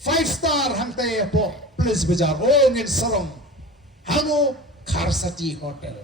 5 star hangtai po plus bajar ngin sarong hango kharsati hotel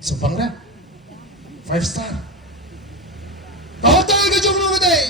sumpang dah 5 star hotel ke jumlah bedai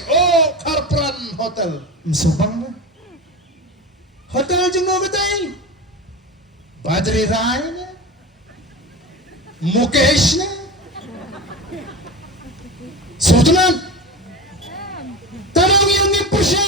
Karpran hotel sumpang na hotel jumlah bedai Badri Rai na Mukesh na Sultan tanong yung impusya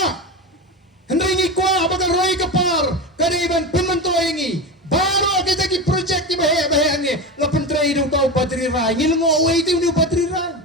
hendringi kwa abaga roy kapar kariban pemanto ingi baro kita ki project ki bahe angi lapan tray do tau Badri Rai ngilngo away ti ni Badri Rai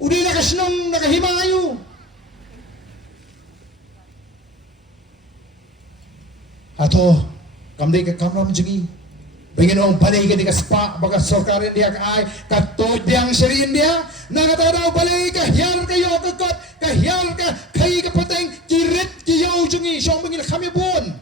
udi nakasinong nakahimayo ato kamday ka kamram jungi bingin ong balay ka di ka spa baga sarkar India ka ay katod diyang siri India nakatadaw balay ka hiyal kayo kakot kahiyal ka kay kapateng kirit kiyaw jungi siyang bingin kami buon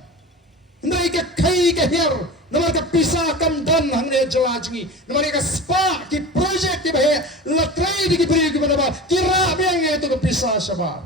hindi ka kay kahiyar namar ka pisa kamdan hangne jala jungi namar ka spa ki project ki bahe latray di ki beri ki manaba kira biyang ito ka pisa siya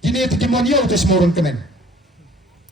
kini ito ki manyaw ito smoron kamen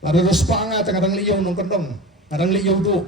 ada ruspa nga kadang liyaw nung kandong kadang liyaw do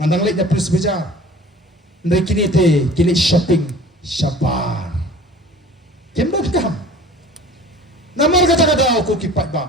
kadang liyaw na pris beja hindi kini ito kili shopping shabar kimdod kam namar ka takadaw ko kipat ba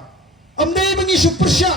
Amday mangi supersya.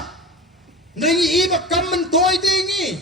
Nangi iba kamen toy tingi.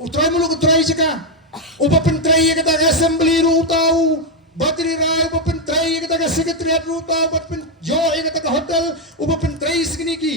Utray muluk utray saka. Upa pentray kata assembly ru tau. Batri rai upa pentray kata secretariat ru tau. Bat pen jo kata hotel upa pentray segini ki.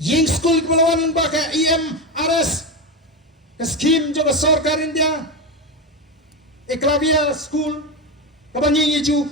Ying school kepalawan baka EMRS. Ke scheme jo ke sarkar India. Eklavia school. Kabanyingi ju.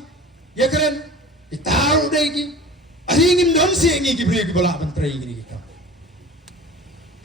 Ya keren. Itaru dai ki. Ahingin don si ngi ki bre ki bala pentray gini kita.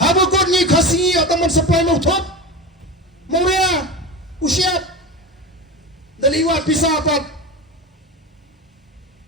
Habo kot ni khasi ataman supply mau top. Moria usiap. Daliwat pisah pat.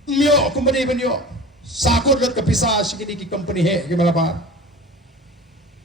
Myo company banyo. Sakot lat ka pisah sikini ki company he ki bala pa.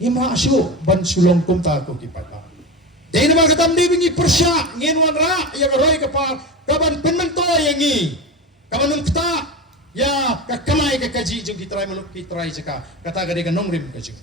Ima asyo ban sulong kum ta ko ki pa. Dai naman katam di bingi persya ngenwan ra ya roy ka pa kaban penmento yangi. Kaban kita ya kakamai ka kaji jung kitrai muluk kitrai jaka kata gade ka nongrim ka jung.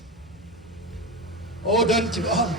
Oh dan ciba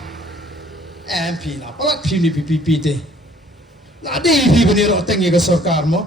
MP na palat pini PPP te. La dei bi bani ro tengi ka sarkar mo.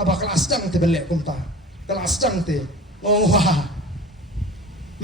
Aba kelas dang te belek kumta. Kelas dang te. Oh wah.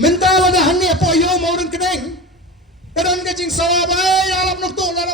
Mentala dah hani apa yo mau dan kedeng. Kadang kajing sawabai alam nuktu na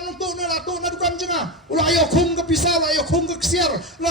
latu na dukan jenga. Ula ayo kum ke pisah, la ayo kum ke ksiar, la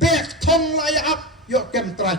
back tong la up yo kem trai.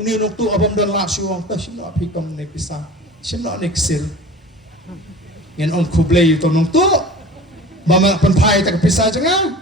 Uni nuktu abam dan la suang ta sino api kam ne pisah. Sino ne ksil. Ngen on kublai to nuktu. Mama penpai ta ke pisah jenga.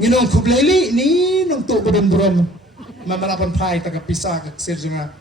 Ngen on kublai li ni nuktu badan brom. Mama la penpai ta ke pisah ke ksil jenga.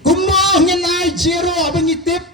Kumno ngenai jero abang itip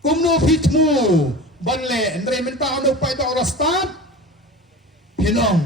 kumno fitmu banle andre minta ono pai ta orastan hinong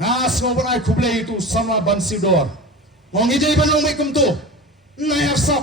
ngas ngo banai kublai itu sama ban sidor ngongi dei banong mai kumtu nai arsap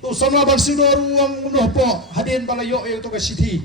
tu sama ban sidor uang uno po hadin balayo yo to ka sithi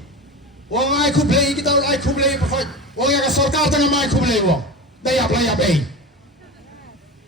wong ai kublai kita ai kublai pakoi wong ya ka sarkar tanga mai kublai wong daya playa bay.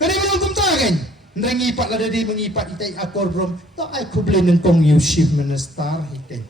Kani belum kumtagan. Nangipat lah dari mengipat itai akor brom. Tak ai kublai nengkong Yusuf Minister itai.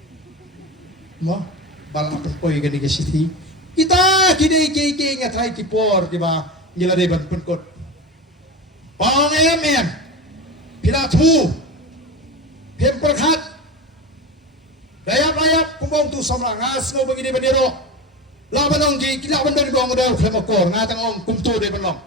Mo balapan koi gani kesiti. Kita kini kiki ngatrai kipor tiba ngila dari ban penkot. Pang em. Pilatu. Pemperkat. Dayap kumbong tu sama ngas ngo begini bandero. Laban ong ki kila bandar gong udah klemakor ngatang ong kumtu de banong.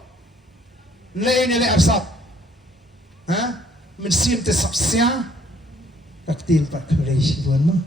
Lain ele absat. Ha? Mensim te sapsia. Kaktin pak kolej buan mo.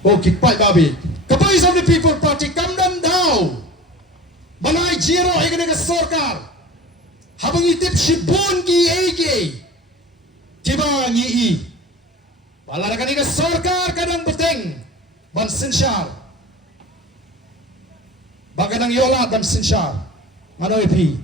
Okay, pai babi. Kapais of the People Party come down down. Banai jiro igene ka sarkar. Habang itip sibon ki ege. Tiba ngi. Balara kani ka sarkar kadang beteng. Ban sensyal. Baganang yola dan sensyal. Manoy pi.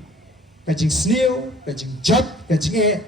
Kajing snew, kajing jat, kajing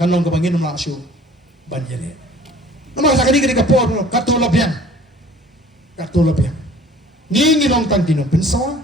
kanong kabangin ng laksyo. Banyere. Naman sa kanina kapor, katulabian. Ngingilong tangkinong pensawa.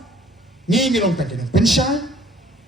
Ngingilong tangkinong pensay.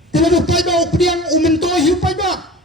Tiladupay ba o pudiyang umentoy hupay ba?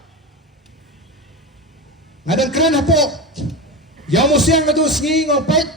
Ngadang keren po. Yaw mo siyang nadus ngingong pay.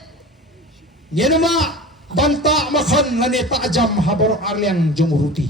Yan naman. Banta makan laneta ajam habor arliang jumuruti.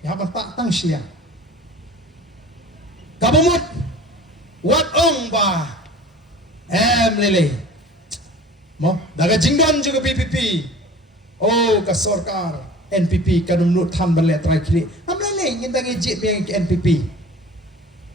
Ya banta tang siya. Kabumut. Wat ong ba? Lele. Mo daga jingdon juga PPP. Oh ka sarkar NPP kanunut han balet trai amlele ngindang ejit biang ke NPP.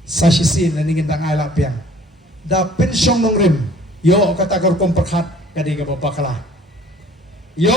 Sasisin ni ngindang ala piang. Da pensyong nong rim. Yo kata kor komperhat kadi ka babakala. Yo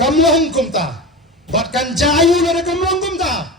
kamlong kumta batkan jayu na kamlong kumta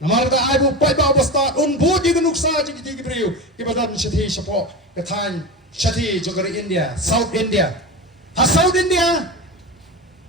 namarta ay bu pai ba basta unbu di gunuksa ji di gibriu kibadan shathi shapo kathan shathi jogari India South India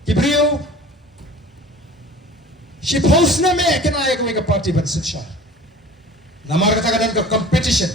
gibriu she post na me kenaya ko party ban sinsha namarta kadan ka competition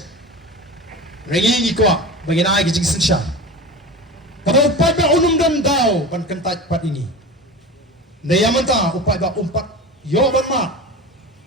ringi ko baginay gi sinsha. Kalau upat ba unum dan daw ban kentat pat ini. Nayaman ta upat ba umpat yo ban ma.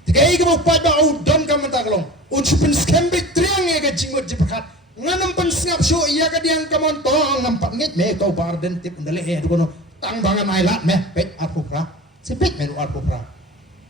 Tigai ka upat ba u dan ka manta kalong. Un supin skembik triang ga jingot jipakat nganam pensngap syo iya kadiang kamontong nampak ngit me kau barden tip ndale dukono tang bangan ailat me pet arpupra sepet menu arpupra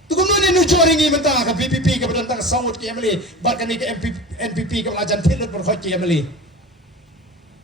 tukum no ne jori ngi mentang ka PPP ka bedantang sangut ki emli bat kan ke NPP ka lajan tilut ber khot ki emli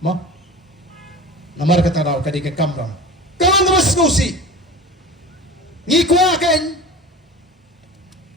mo namar kata raw kadi ke kamram kawan mas ngusi ngi kwa kan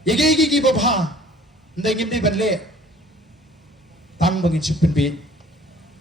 yegi babha ndai ngim di banle tang bangin supin bit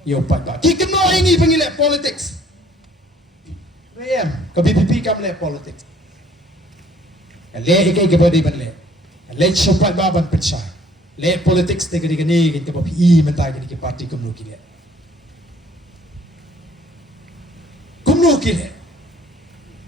yo pada ki keno ingi pangile politics rem ka BPP kam le politics le ikai ke body ban le supat baban pensa le politics te gani gani ke bap i menta gani ke parti kumnu ki le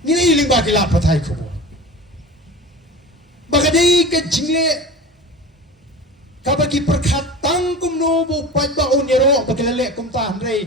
ni ni ling ba ki la pathai ko bagadi ke jingle kabagi perkhatang kumno bu pajba unero bakilale kumta handrei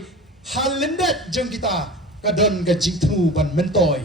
halendet jeng kita kadon ga jingthu ban mentoy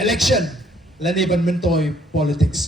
election lani ban mentoy politics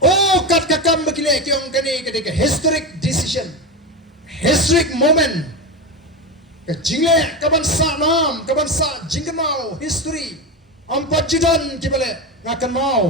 oh kat kakam bakile kyong kani kadika historic decision historic moment ka jingle kaban sa nam kaban sa jingmau history ampat judan kibale ngakan mau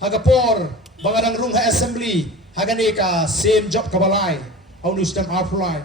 hagapor bangadang rung ha assembly hagani ka same job kabalai aunus dem afulai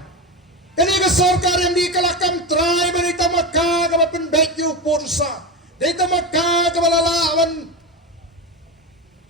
kani ka sarkar yang di kalakam try banita makka ka penbek yu pursa dita makka ka balalawan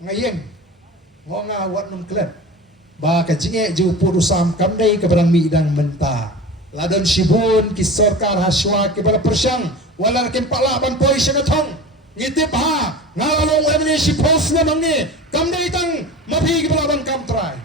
ngayeng ngonga wat num klep ba ka jinge ju purusam kamdai ka barang mi dang menta ladon shibun ki sarkar haswa ki bala persyang wala kim palaban poi sinathong ngitip ha ngalalong wala si post na mangi kamdai tang mapi ki balaban kam try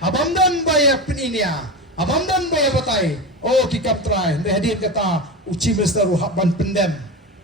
habamdan baya pininia habamdan baya batai oh ki kam try ne hadin kata uci mister haban pendem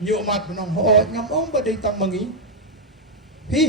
nyumat menong ho ngamong badai tang mangi hi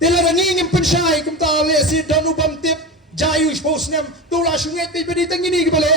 tilarangi ngim pensai kum ta le si danu bam tip jayu post nam tula sungai ti bedi tang ini ki bale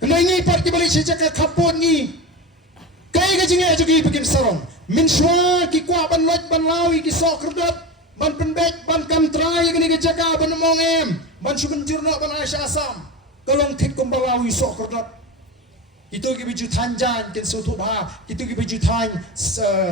kena ngi pat ki bale si jaka kapon ngi kai ga jinga jugi bikin sarong min shwa ki kwa ban loj ban lawi ki sok kerdat ban penbek ban kam trai kini ke jaka ban mong em ban sukan jurna ban Aisyah Asam kolong thik kum balawi sok kerdat itu ki biju thanjan ken sutu ba itu ki biju than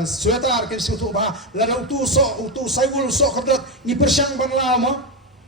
sweater ken sutu ba la utu saywul sok kerdat ni persyang ban lama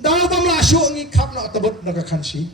da bam la shu ngi khap na tabut na ka khansi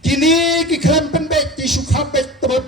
kini ki kram penbek ki sukhap bek tabut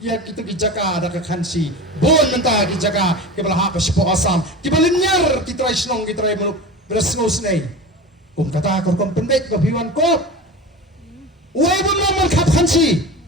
ya kita ki jaka ada ka khansi bon menta ki jaka ke bala ha pa sipo Asam ki balinyar ki try snong ki try muluk bersngos nei kum kata ko kom pendek ko biwan ko uai bun man khap khansi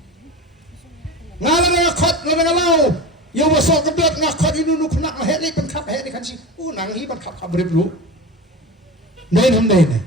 ngala na khot na ngalau yo wasok kedot ngak khot inu nu khnak het ni pen khap het ni khansi nang hi ban khap khap brib lu nei hum nei ne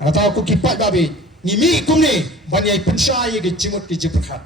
ata ko ki pat babi ni mi kum ni ban yai pensai ge chimut ki jipkhat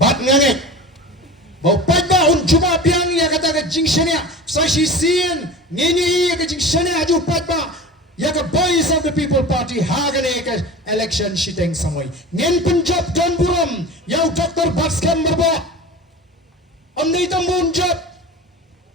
bat nganget bau pada un cuma piang ya kata ke jingshania sashi sien ngini ke jingshania aju pada ya ke boys of the people party hagane ke election shiteng samoi ngen punjab don buram ya dr baskam berbo amnei tambun job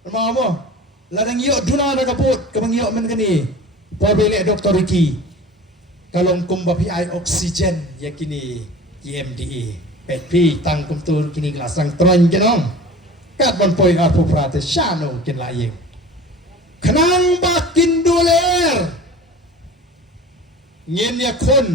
mamo ladang yo duna na kaput kabang yo men kani pobele dr Ricky kalong kumbapi ai oksigen yakini KMDE Petri tang kum tur kini gelasang tron kenong kat bon poi arpu prate shano kin layeng kenang bakin doler ngin ya kon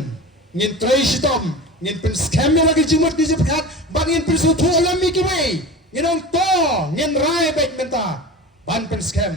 ngin trai shitom ngin pen scam lagi jimut di jepkat ban ngin pen sutu alami ki wei nginong to ngin rai baik menta ban pen scam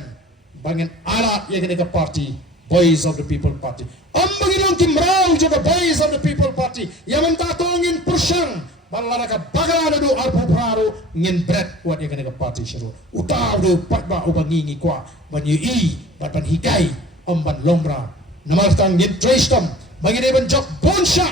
bangin alat ya kene ke party boys of the people party ambanginong kimrau juga boys of the people party yang menta to ngin persyang balara ka bagala do arpu praro ngin bread kuat ya kene ke party syaro utaw do patba ubangi ngi kwa ban yi ban hikai ban lombra namar tang ngin tristom bagi de ban jok bonsha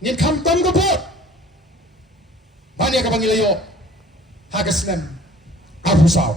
ngin kam tam ko pot ban ya ka bangilayo hagasnem arpu saw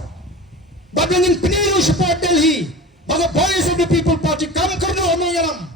badangin peniru support Delhi baga boys of the people party kam karno amayaram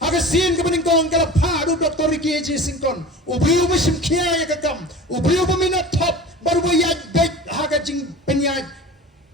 haga sin ke bening tong kala phadu Dr. Ricky J Sington ubriu mesim khia ya kakam ubriu peminat top baru boya baik haga jing penyaj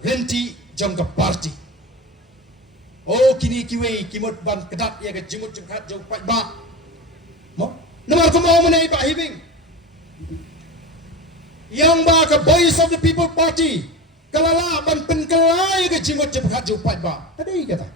renti jong ke party oh kini kiwe kimut ban kedat ya ke jimut jengkat jong pat ba mo Namar ko mau menai Pak Hibing. Yang ba ke Voice of the People Party. Kalala ban penkelai ke jimut cepat jupat ba. Tadi kata.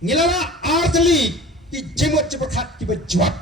Ngilala arteli ki jimut cepat ki berjuat.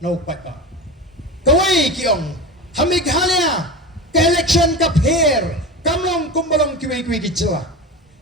No pat ba. Kawai kiong hamig halya ke election ka pher kamlong kumbalong kiwi ki jela.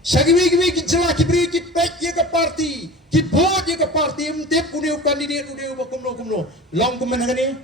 Sagiwi ki jela ki beri ki pet ye ka party. Ki vote ye ka party umtip uniu candidate uniu ba kumno. Long kumen ngani.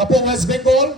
Apa West Bengal?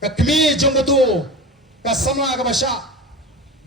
Ka kami jong betul. Kasama ka basya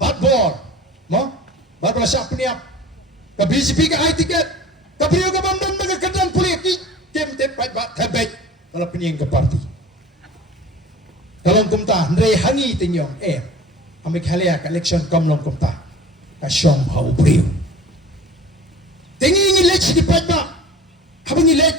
batbor mo batbor basya peniap ka BJP ka high ticket ka priyo ka bandan mga kadan pulik kem te pat bat tabay kalau penyeng ke parti kalau kumta ndre hangi tinyong amik halia ka election kamlong kumta ka syong hau priyo tingi lech di pat ba habang lech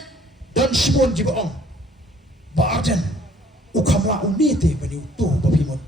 dan simon jibaong baadan ukamla unite bani uto babimon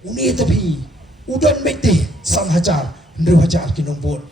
uni tapi udan mete sang hajar ndru hajar kinong bot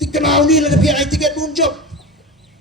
tikenau ni la tapi ai tiket bunjok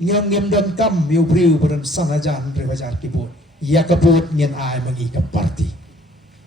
ngem dan kam miu priu beran sang hajar ndru hajar ki bot ya ka bot ngen ai mangi ka parti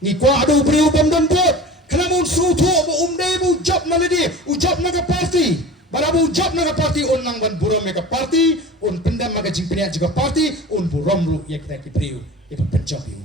ni kwa adu priu bam dan bot kana mun sutu bo umdai bu job na ledi ujab na ka parti barabu job na ka parti on nang ban buram ka parti on pendam maga jingpenya juga parti on buram lu ya kita ki priu ya penjob yu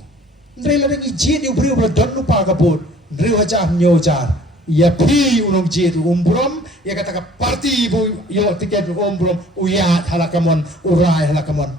Ndre la ngi jid yu brio bro don lupa ka bot ndre wajah nyojar ya pi unong jid umburam ya kata ka parti bu yo tiket umburam uyat halakamon urai halakamon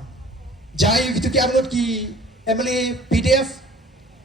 jai gitu ki amnot ki emily pdf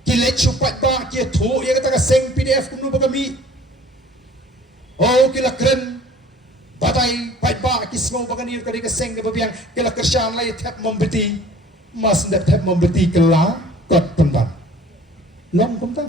ki let chupat ba ki tho ya kata ka seng pdf kumnu ba kami oh ki la kren batai pat ba ki smo ba kanir ka seng ka babiang ki la kersan lai thap mombeti mas ndap thap mombeti kala kot pendan long kumta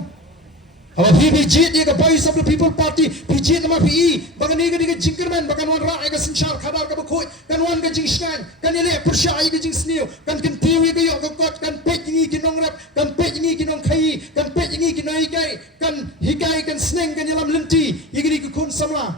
apa PBJ dia ke Voice of the People Party PJ nama PE bagan ni ke jingkerman bagan wan ra ke sinchar khadar ke bkhoi kan wan ke jingsnan kan ele persyai ke jingsniu kan tiwi ke yok kot kan pet ni ki nong rap kan pet ni ki nong khai kan pet ni ki noi kai kan hikai kan sneng kan yalam lenti yigi ke kun samla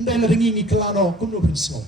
ndai la ringi ni kelano kumno prinsmo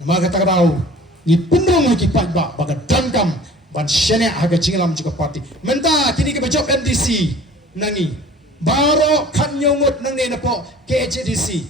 nama kata kadau ni pundong ki pat ba bagan dankam ban syene aga jinglam juga parti menta kini ke job MDC nangi baro kan nyongot nang ne napo KHDC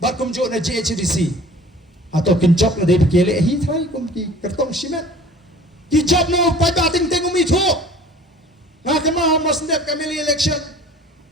bat kum jo na JHDC atau kin job la de kele hi thai kum ki kertong simet ki job no pa ba ting ting umi tho na kama mas ndep kamili election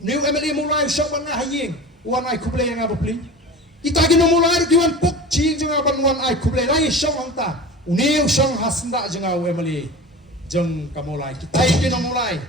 new MLA mulai shop ban haying wan ai kuble nga bopli kita gi no mulai ki wan puk chi junga ban wan ai kuble lai shop angta uniu song hasnda jenga wemali jeng kamulai kita iki no mulai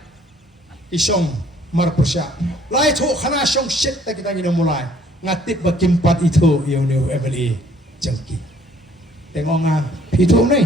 isong marpusya lai tho khana song shit ta kita no mulai ngatip bakimpat itu yeu wemali jengki tengonga pitu nei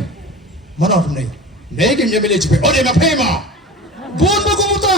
manot nei nei kim yemali chupe ode ma phema bon ba kumuta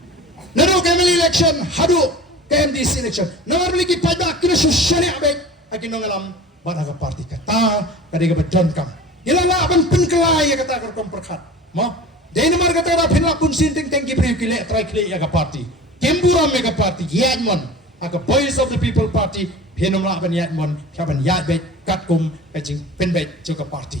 naro kamali election hadu KMDC election namar lagi pada kira susyane abek akin ngalam banaga parti kata kadiga bedon kam ilala ban penkelai ya kata kerkom perkhat mo deni mar kata ra phinla kun sinting tengki pri kile try kile ya ka parti kemburam mega parti yatmon aka Voice of the People Party phenomla ban yatmon kaban yat be katkum kajing penbe joka parti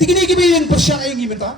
tigini gibi yang persyai ngi menta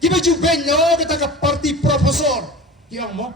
kiba ju benyo kata ka parti profesor kiang mo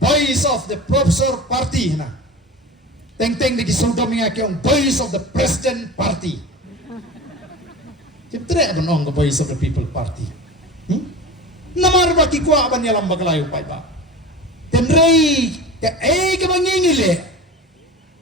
Voice of the Professor Party na teng-teng di kisudom nga kiyong Voice of the President Party. Siyempre, abang ang Voice of the People Party. Namar ba kikwa ba niya lang baglayo pa ba? Tenrey, ka mangingili.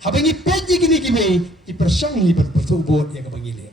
Habang ipedye ginikime, ipersyang liban pertubot ya ka mangingili.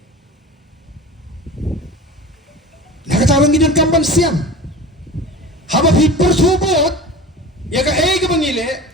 Nakatawang ginan kampan siyang. Habang hipertubot, ya ka ka mangingili,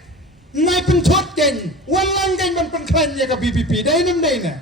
nai pentot kan walang kan ban penkran ya ka BPP dai nam dai na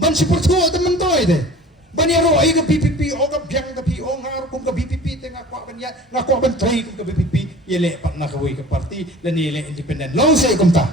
ban seperti teman toy de ban ya ro ai ka BPP o ka byang ka pi o ngar kum ka BPP te nga kwa ban ya nga kwa ban trai kum ka BPP yele pat na ka wi ka parti lan yele independent long say kum ta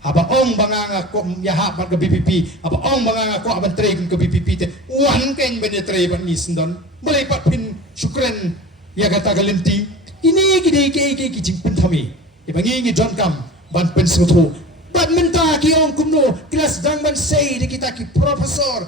aba ong banganga ko ya ha ban ka BPP aba ong banganga ko ban trai kum ka BPP te wan kan ban ya trai ban ni sendon boleh pat pin syukran ya kata galenti ini ki jing pun thami ibangi John Kam ban pensutu ban menta ki ong kum kumno kelas dang ban sei di kita ki profesor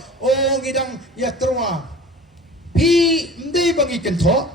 ngidang ya terwa pi ndai bangi kentho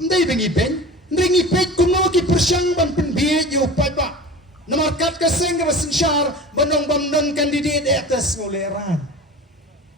ndai bangi pen ndai pet kumno ki persyang ban penbiet yu pada namarkat ka sengga sensyar banong bamnon kandidat atas ngoleran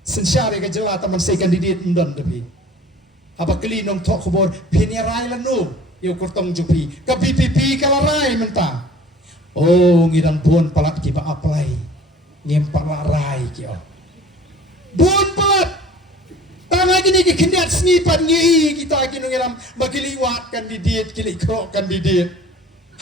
sensyar ka jela taman sei kandidat ndon depi apa kali nong thok khobor phini rai lanu yu kurtong jupi ka PPP kala rai menta ngidang buon palat ki ba apply ngem pala rai ki buon palat tanga gini ki kinat snipan ngi kita kinong ilam magiliwat kandidat kili kro kandidat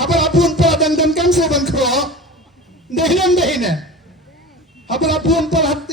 habala buon palat dan kan sa ban kro dahina habala buon palat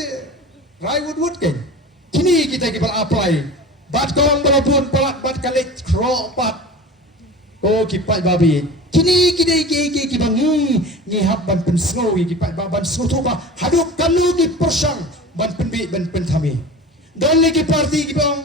rai wood ken kini kita ki ba apply bat kong balapun palat bat kalik kro pat ki pat babi kini ki bangi ni hab ban pen snow ki pat ban snow to ba haduk kanu ki persang ban penbi ban pentami dan lagi parti ki bang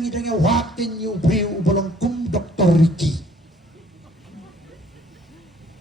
ni dengan watin you briu bolong kum doktor Ricky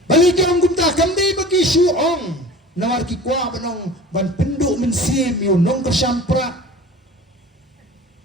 balik ang gumta kamdi bagi syuong nawar ki kwa banong ban penduk mensim you nong bersampra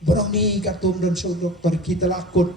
Borong ni katum dan show doktor kita lakut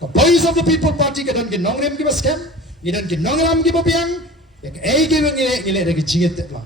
the voice of the people party kadan ginong rem ki baskem gidan ginong ram ki babiang ya ke gi ngile dagi cingit lah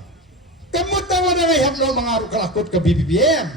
kamu tawa na hab no mangaru kalakut ke BBM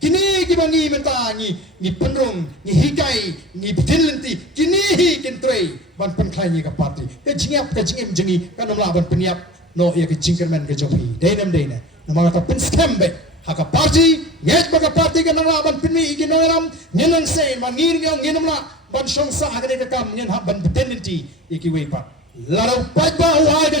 kini ki bangi mentangi ni penrung ni hikai ni bidilenti kini kentrei ban penklai ni ka party ke jingiap ke jingim jingi kanum la ban peniap no ya ke jingkerman ke jopi dainam daina namang ta penskem be haka parti nyet baka parti ka nanglaban pinmi iginoram nyenang sein man ngir ngong nginamla ban shongsa agade ka kam nyen ha ban tendency ikiwe pa laro pagba wa ga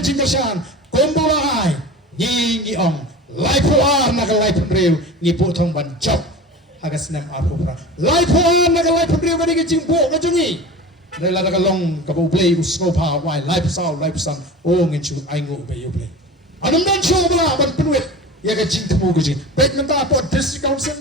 jingashan kombo ai ngi ong lai puar na ka lai punreu ngi potong ban chop haga snam arpura lai puar na ka lai punreu ga digi jingbo ga jungi rela ka long ka bo play usno pa wai lai pusan ngin chu ai ngo be yo play anum dan show bla ban pinwet ya ka jing temu ko jing bet menta po district council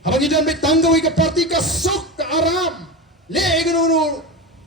habang idan bet tanggawi ka parti ka sok ka aram le gnu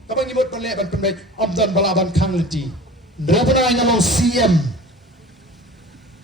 kabang ibot pan le ban penbet amdan balaban kang lenti ndopana ngalo CM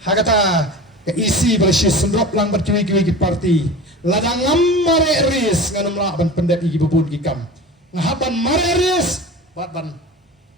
hagata ka isi balshi sundrop lang bat kiwi ki parti ladang mare ris nganum la ban pendet igi bubun ki kam ngahaban mare ris ban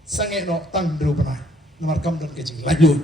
sange no tang ndopana namar kam don ke jing laju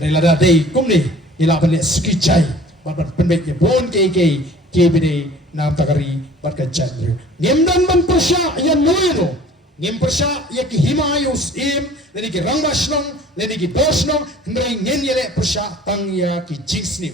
dai lada dai kumni ila ban le suki chai bat penbet ye bon ke bide nam takari bat ka janju ngem ban persya ya noiro ngem persya ya ki himayus im leni ki rangbasnong leni ki bosnong ndrai ngen yele persya tang ya ki jingsni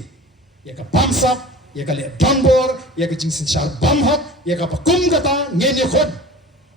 ya ka bamsap ya ka le donbor ya ka jingsin shar bamhak ya ka pakum kata ngen ye khod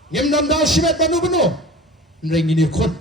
ngem dan da shimet banu banu ndrai ngen ye khod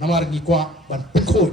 namar ngi kwa ban penkhod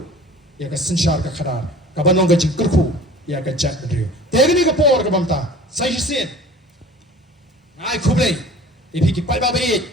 ya ka sinshar ka khadar ka banong ka jingkurku ya ka jat ndrio tegni ka por ka bamta sai sin ai khublei ipi ki pai ba be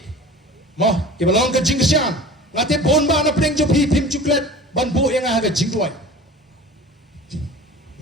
mo ki balong ka jingsian ngate bon ba na preng jo phi phim chuklet ban bu yang ha ka jingduai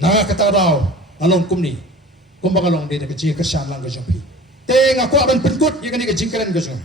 na ka ta daw along kumni kum ba kalong de ka ji ka shan lang ka jo phi te nga ko ban penkut yang ni ka jingkran ka jo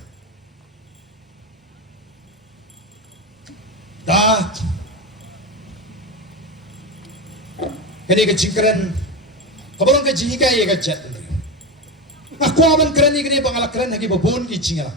da kani ka jingkran kabalong ka jiga ye ka jat aku aman keren ni kene bangala keren hagi babon ki jinga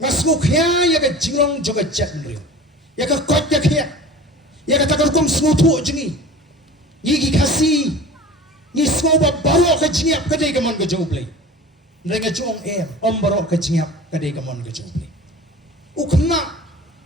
ngasku khya ya ka jinglong joga jat nri ya ka kot ya khya ya ka takar kum smutu jingi ni ki khasi ni sko ba baro ka jinga ka dei ka mon ka joble renga jong om baro ka jinga ka dei ka mon ka joble ukna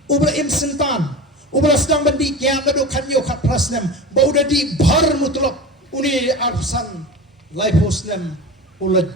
ubra im sintan ubra sedang bandi kya ka do khan yo khat prasnam bauda di bhar mutlaq uni arsan life hosnem ulad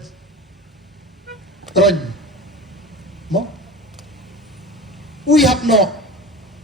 tron mo uyap no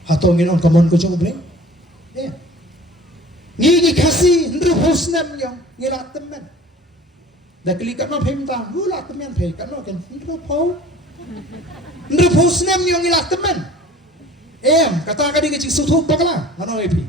hatongin on kamon ko jong bleng ngi kasi ndru hosnem yo ngila temen da klikat no phem ta hula temen phe kan no ken ndru pau ndru hosnem yo ngila temen kata ka di ke jing sutu pakala ano epi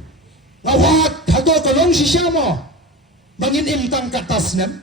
ngawat hato ko long shisha mo bangin im tang katas nem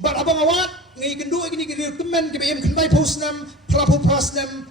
bat abang awat ngi gendu gini gini temen ke em khandai post nem pelapu pas nem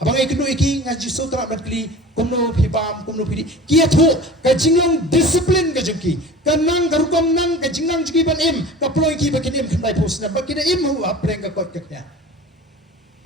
Abang iknu iki ngaji sutra bakli kumno phibam kumno phidi kia tho ka jinglong discipline ka jengki kanang karukom nang ka jingnang jugi ban im ka ploi ki bakin im khandai posna bakin im hu apreng ka kot kaknya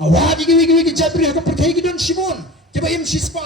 awadi gi jabri ka perthai gi don shimon ke ba im shispa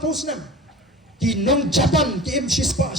posnam ki nong Japan ki im shispa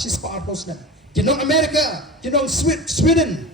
posnam ki nong America ki nong Sweden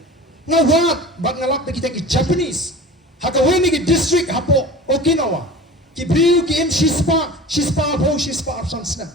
ngawat bak ngalap kita ki Japanese hakaweni ki district hapo Okinawa ki briu ki im shispa absan snam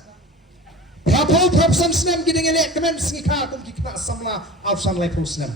prapo propsan snam ki dengele kemen singka kum ki kna samla absan lai posnam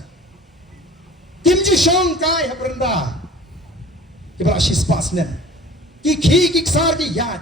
kim ji shong kai habranda ki bra shispa snam ki sar ki yad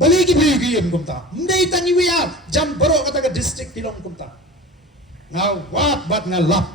bali ki briu ki im kumta ndai tani wiya jam baro kata ka district kilom kumta ngaw wat bat ngalap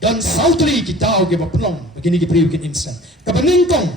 dan sautri ki tau ki bapnong begini ki briu ki insan kabaningkong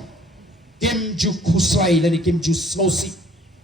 Kim ju kuslai lani kim ju slosi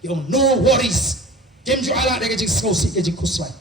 yung no worries kim ju ala de kajing slosi kajing kuslai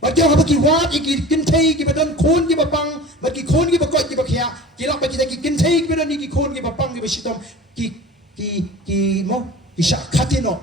but yung habaki wat iki kintay ki badan kon ki bapang but ki kon ki bakot ki bakya kilak ba kita ki kintay ki badan ki kon ki bapang ki basitom ki mo isha katino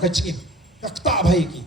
kajing ka ta bhai ki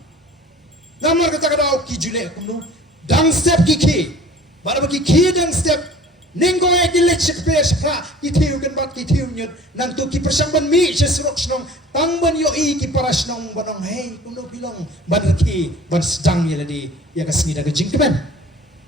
namar kata kadao ki jule kumnu dang step ki bara ki dang step Nengko ay dilet sekpes pra kitiu kan bat kitiu nyut nang tu ki persangban mi sesrok snong tangban yo I ki paras nong banong hey kuno bilong ban ki ban sedang ya ladi ya kasni da gajing keban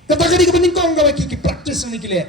kata kali ke beningkong gawe ki practice ni kile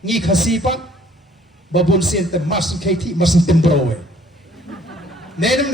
ngi khasipan babun sen te masin kaiti masin tembro we nenum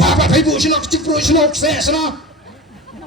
baba thai bu sinok chipro sinok se sana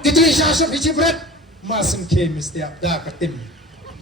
kitri sasa bichibret masin ke mistiap da katim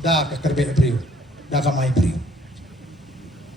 da ka karbe abriu da ka mai abriu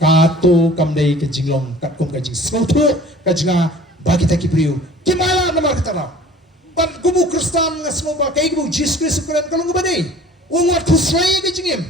kato kamdai ke jinglong kat kum ka jing smotho ka jinga bagi ta ki abriu ki mala na mar katara pan kubu kristan ngasmo ba kai kubu jesus kristus kuran kalong ba dei ungat khusrai ke jingim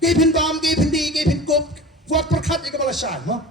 ke phin bam ke phin di ke phin kop kuat perkhat ke bala shan mo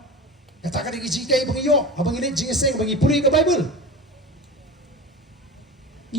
kata ka di jing kai bang yo abang ini jing seng bagi puri ke bible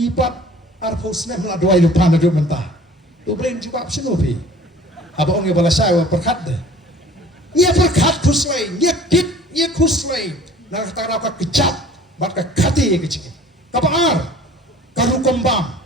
ipat arphosna mla doai lu pan do mentah tu boleh jawab senopi apa orang yang balasai wa perkat deh ia perkat kuslai ia kuslai nak kata apa kejap bat ka khati kecik kapar karukombam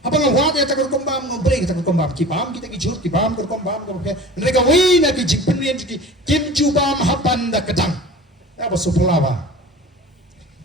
apa ngawat ya karukombam ngobrol kita karukombam kipam kita kijut kipam karukombam ke mereka wina ki jipenian ki kim jubam hapan da kedang apa supelawa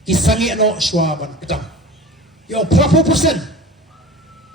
kisangi no swaban kedang yo berapa persen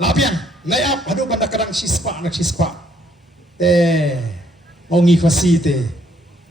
lapian layap hadu banda kadang sispa ongi fasite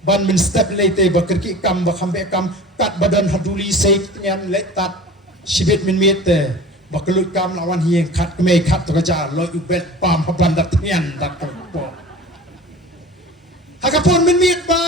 ban min step late bakerki kam bakhambe kam kat badan haduli seik nyan letat sibet min mete bakelut kam lawan hieng khat keme khat to kajar lo ubet pam hablan dat nyan dat ko hakapon min mit ba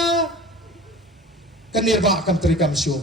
kanirba kam trikam syo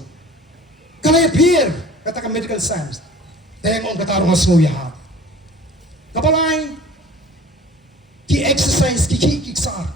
kalay pier kata ka medical science tengong katarong asnguya kapalai ki exercise ki sar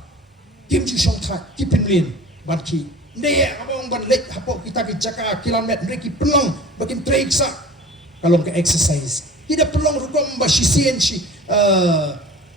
kim ju shong thak ki pinlin ban ki ne abang ban lek hapo kita ki jaka kilometer mereka pelong bakin trek sa kalong ke exercise kita pelong rukom ba shisien shi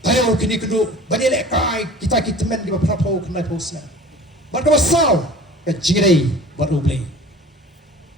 tayo kini kudu banile kai kita ki temen di prapo kenai posna ban ka basau ka jirei ban ublei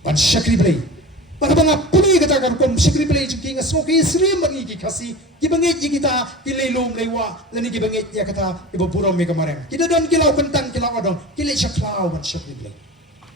ban shakri blei pada banga puli kata kan kom sikri play juki nga smoki sri mangi ki khasi ki bangit ji kita ki lelum lewa lani ki bangit ya kata ibu puro me kamareng kita don kilau kentang kilau adong kile shaklau ban sikri play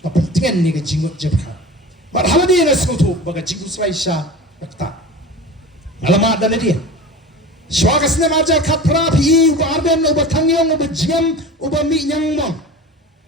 kepentingan ni ke jingut jebha bar haladi na smutu baga jingu slaisha kata alama dan dia swagas ne marja khatra phi barden uba thangyong uba jam uba mi nyang mo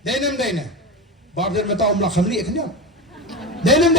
denam barden mata umla khamli khanyam denam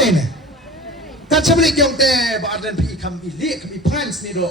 kan sabli kyong te barden pi kham ili khami plans ni do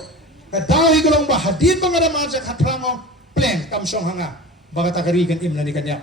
ka dawi golong ba hadin bangara marja khatrango plan kam song hanga baga takari kan imla ni kanya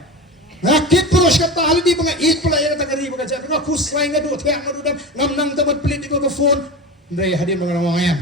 ngakit puros ka tahali di banga it pula ya takari baga ja nga khus rai nga do thya nga do dam ngam nang tamat plate ko ka phone ndai hadin bangara mangayan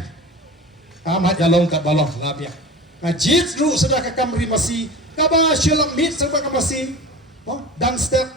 amat jalong ka balong labia nga jit ru sada ka kamri masi ka ba shilang mit sa ba ka masi dang step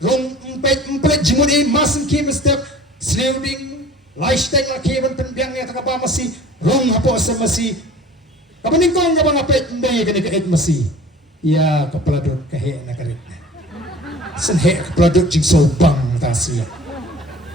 long empet jimudi masin kim step slewding lifestyle la kiban penbiang ya takaba masi rong hapo sa masi kabaning ko nga bang apet ndey gani ka et masi Ya kepeladut kahek nak karit. Sen hek kepeladut jing sobang tasia.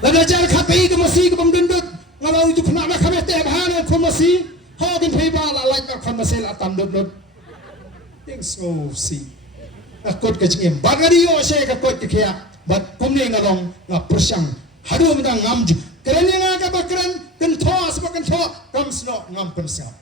Lada jar khapi ke masih ke pemdendut. Ngalau itu kena nak kami tiap hari ke masih. Hagin peba la like nak kami masih atam dendut. Ting so si. Akut ke jing embat ngadi yo saya akut ke kia. Bat kumni ngalong ngap persyang. Hadu mentang ngamju. Kerana ngaka bakran kentoa sebab kentoa kam sno ngam persyang.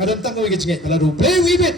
Ngadam tanggo ke jing peladu play wibit.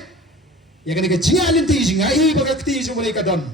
Ya kan ke jingalin ti jingai bagakti jo boleh kadon.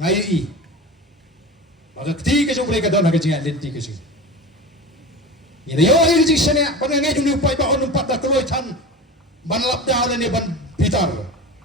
Ngai i. Bagakti ke jo boleh kadon ke jingalin ti ke jo. Ini yo ai ji sene panangai dulu pai ba on empat dah keloi tan. Ban lap dah ni ban pitar.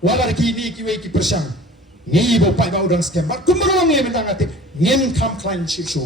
Wala kini kiwe ki persang. Ngi bo pai ba udang scam. Mat kumrong ni mentang ati ngem kam klain shisu.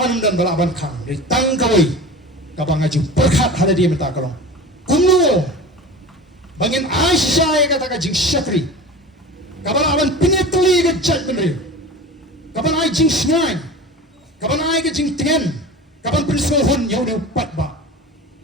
Anum dan balaban kam. Dari tang kawai. Kabang aju berkat hada dia mentang kalong. Kumno. Bangin Aisyah yang katakan jing syakri. Kapan awan pinetli ke jat bener. Kapan ai jing sngai. Kapan ai ke jing ten. Kapan prinsel hun yau ne upat ba.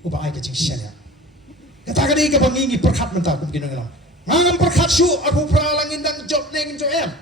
Upa ai ke jing syana. Katakan ini kapan ngingi perkat mentah kum kino ngelang. Ngam perkat su aku pralangin dan job nengin jo em.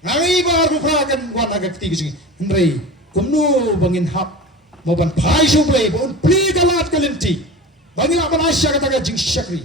Ngangi ba aku prakan wan agak ketiga jing. Henry kumno bangin hap. Mau ban pai su play. Bon play galat kalenti. Bangin awan Aisyah katakan jing syakri.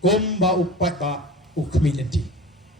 Komba upat ba ukmilenti.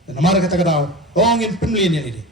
Dan amara kata kata ongin penlien ini.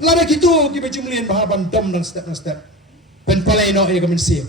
Lada gitu kita jumlien bahaban dom dan step. Pen palai no ia kemensia.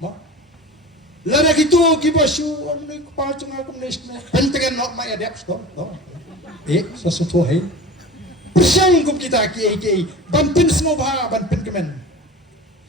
Ma. Lada gitu kita syu amne kepala cunga kemenisme. Pen tengen no mai adap sto. Sesuatu hai. Persang kum kita ki ban pen semua ban pen kemen.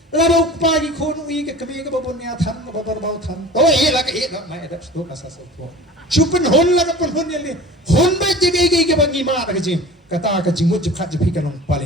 Lalu pagi konui ke kami ke babonnya tan ke babau tan. Oh iya lah ke iya mai ada sto asas sto. Cupen hon lah ke pun hon yang ni. Hon baik ke bangi ma ke jing. Kata ke jingmut jepat jepi ke long pali.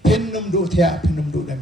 Penum do thea penum do dem.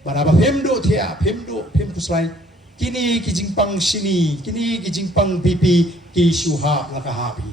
Baraba pem do thea pem kuslai. Kini ki jingpang sini kini ki jingpang pipi ki syuha lah ke habi.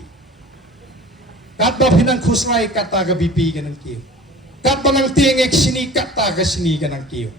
Kat ba pinang kuslai kata ke pipi ke nang kiu. Kat banang tiengek sini kata ke sini kanang kiyo.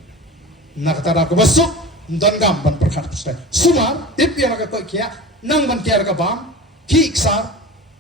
Nak tara ko masuk dan gamban perkat kusai. Sumar tip yang agak kau kia nang ban kia agak bam kiksar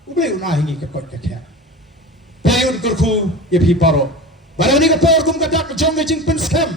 ubleh unah hingi ke kau kia. Payun kurku yepi paro. Baru ni ke por kum kadak jong ngejing pen scam.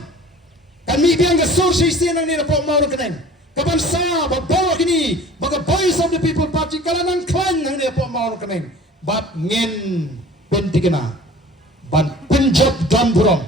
Kan mi biang ke source isi nang ni na por mau keneng. Kapan sa bawa kini baga voice of the people party kalanang klan nang ni por mau keneng. Bat ngin pentikena. Ban Punjab dan Burong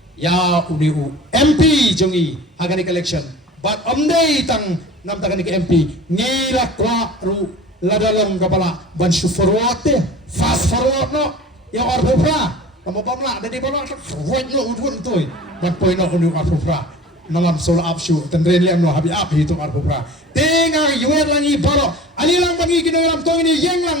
ya UDU MP jongi hagani election but omdei tang nam tagani ke MP ngila kwa ru ladalong kapala ban forward fast forward no ya arbufra kamu pamla dari bawah right no udun toy ban point no unu arbufra nalam sola apsu tendre liam no habi api itu arbufra tenga yuer langi baro ali lang bangi kinolam to ini yang lang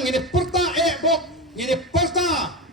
ini perta bok ini perta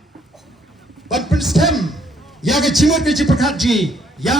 ban penstem ya ke cimut ke ciperkaji ya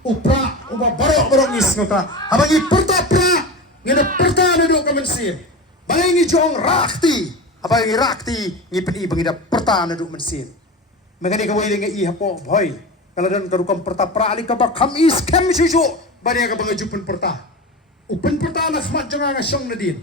upra uba barok isnota abangi perta pra ngene perta duduk kemensi bangi jong rakti abangi rakti ngipeni bangida perta duduk mensir mengani kawai dengan i hapo boy kalau dan karukam perta pra ali ka bakam is kem susu bani ka bangajupen perta upen perta na smat jangan ngasong nadin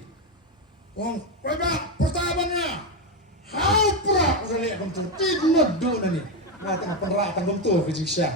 wong ba perta bana how pra udah kamu tu tidak do nani nak tengah penerak tanggung tu kecik syah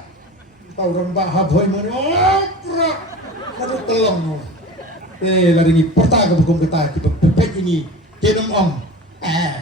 tahu rambak haboy mana pra lalu tolong lari ni perta ke bukum kita kita pepek ini kenum ong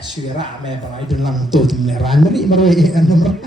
syira me balai dan lang tu meneran ni maroi nomor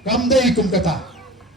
kamdai kum kata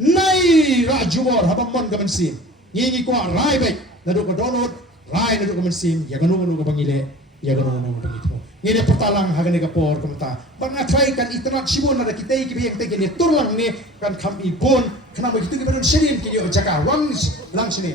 nai rajubor habamon kemensim ngingi kuat rai baik lalu ke donut rai lalu kemensim ya kanu ke bangile ya kanu begitu ini pertalang hagani kapor kumta bang atrai kan itnat sibun ada kita iki yang tegi ni turlang ni kan kami pun kenapa begitu kita serin kini jaka wang lang sini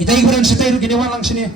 kita iki beran setai kini wang lang sini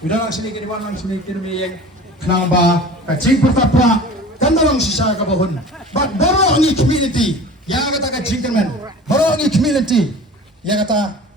udah lang sini kini wang lang sini kini yang kenapa kacing pertapa kan dalam sisa kabahun but borok ni community yang kata kacing kan borok ni community yang kata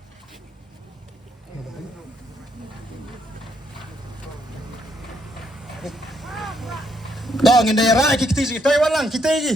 dong in daerah kita sih Taiwan lang kita ini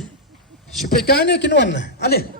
sepeka ni kinuan ale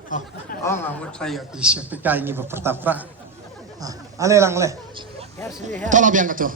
ngamut saya sepeka ini berpertapra ale lang le tolong biang tu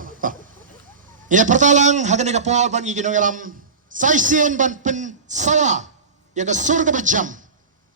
Ina pertalang hagan ka por ban iginong alam saisien ban pen sawa ya ka surga bajam.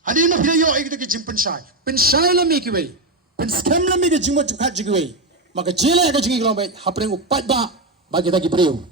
Hadin ma philayo igdo ki jim penshai la mi kiwe pen scam la mi ke jimot khat jiwe maka jela ka jingi glong bai hapreng upat ba bagi ta ki preu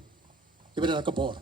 ibena ka por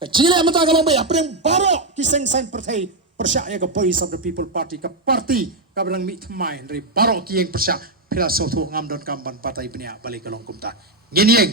ka jela mata glong bai hapreng baro ki seng sign perthai persya ya ka voice of the people party ka party ka belang mi thmai ri baro ki yang persya phila so thu ngam don kam ban partai penia balik ka long kumta nginieng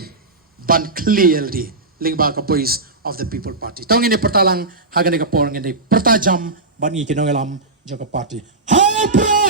ban clearly lingba ka voice of the people party tong ini pertalang hagan ka por ngini pertajam bani kinong alam jaga party hapra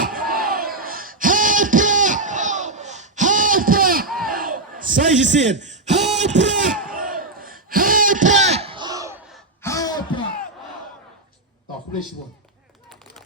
hapra hapra sai jisin hapra hapra hapra ta khule shibon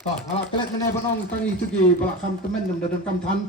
ta hala kelek mene banong tang itu ki balakam temen dalam kam than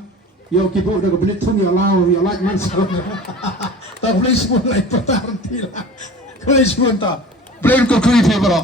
yo ki bo daga benit thung yo lao yo like man salam ta khule shibon lai patar tila khule shibon ta brain ko kui fe baro